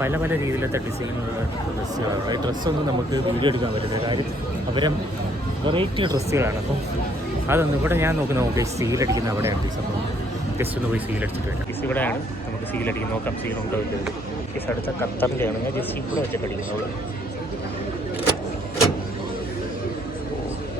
പല പല രീതിയിലത്തെ ഡിസൈനുള്ള ഡ്രസ്സുകളാണ്. ഈ ഡ്രസ്സൊന്നും നമുക്ക് വീഡിയോ എടുക്കാൻ പറ്റില്ല. കാര്യം അവരെ വെറൈറ്റി ഡ്രസ്സുകളാണ്. അപ്പം അതൊന്നും ഇവിടെ ഞാൻ നോക്കി സീലടിക്കുന്ന അവിടെയാണ് ഈ സംഭവം. ജസ്റ്റ് ഒന്ന് പോയി സീലടിച്ചിട്ട് വരാം. ഇവിടെയാണ് നമുക്ക് സീലടിക്കുന്നത്. നോക്കാം സീലുണ്ടോ ഇല്ലത്. ഈ അടുത്ത ഖത്തറിൻ്റെയാണ്. ഞാൻ ജസ്റ്റ് ഇവിടെ വെച്ചൊക്കെ അടിക്കുന്നത്.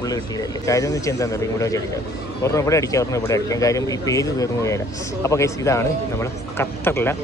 ഉള്ളിൽ കിട്ടിയില്ലേ. കാര്യം എന്ന് വെച്ചാൽ എന്താണെന്ന് അറിയാം, ഇവിടെ വെച്ചടിക്കാം. ഒരെണ്ണം ഇവിടെ അടിക്കാം, ഒരെണ്ണം ഇവിടെ അടിക്കാം. കാര്യം ഈ പേജ് തീർന്നു പോയാൽ. അപ്പോൾ ഗൈസ് ഇതാണ് നമ്മൾ ഖത്തറിലെ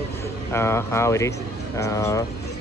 ആ ഒരു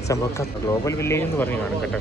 സംഭവം. ഗ്ലോബൽ വില്ലേജ് എന്ന് പറഞ്ഞ് കാണും കേട്ടോ.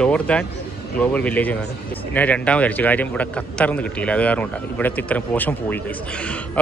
ജോർദാൻ ഗ്ലോബൽ വില്ലേജ് എന്നാണ്. ഞാൻ രണ്ടാമത് അടിച്ചു. കാര്യം ഇവിടെ ഖത്തറിന്ന് കിട്ടിയില്ല, അത് കാരണം ഉണ്ടാകും ഇവിടുത്തെ ഇത്രയും പോഷം പോയി ഗൈസ്.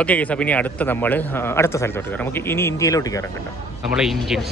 ഓക്കെ ഗൈസ്, അപ്പോൾ ഇനി നമ്മൾ അടുത്ത സ്ഥലത്തോട്ട് കയറാം. നമുക്ക് ഇനി ഇന്ത്യയിലോട്ട് കയറാം കേട്ടോ. നമ്മളെ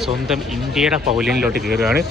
സ്വന്തം ഇന്ത്യയുടെ പൗലിയനിലോട്ട് കയറുകയാണ്.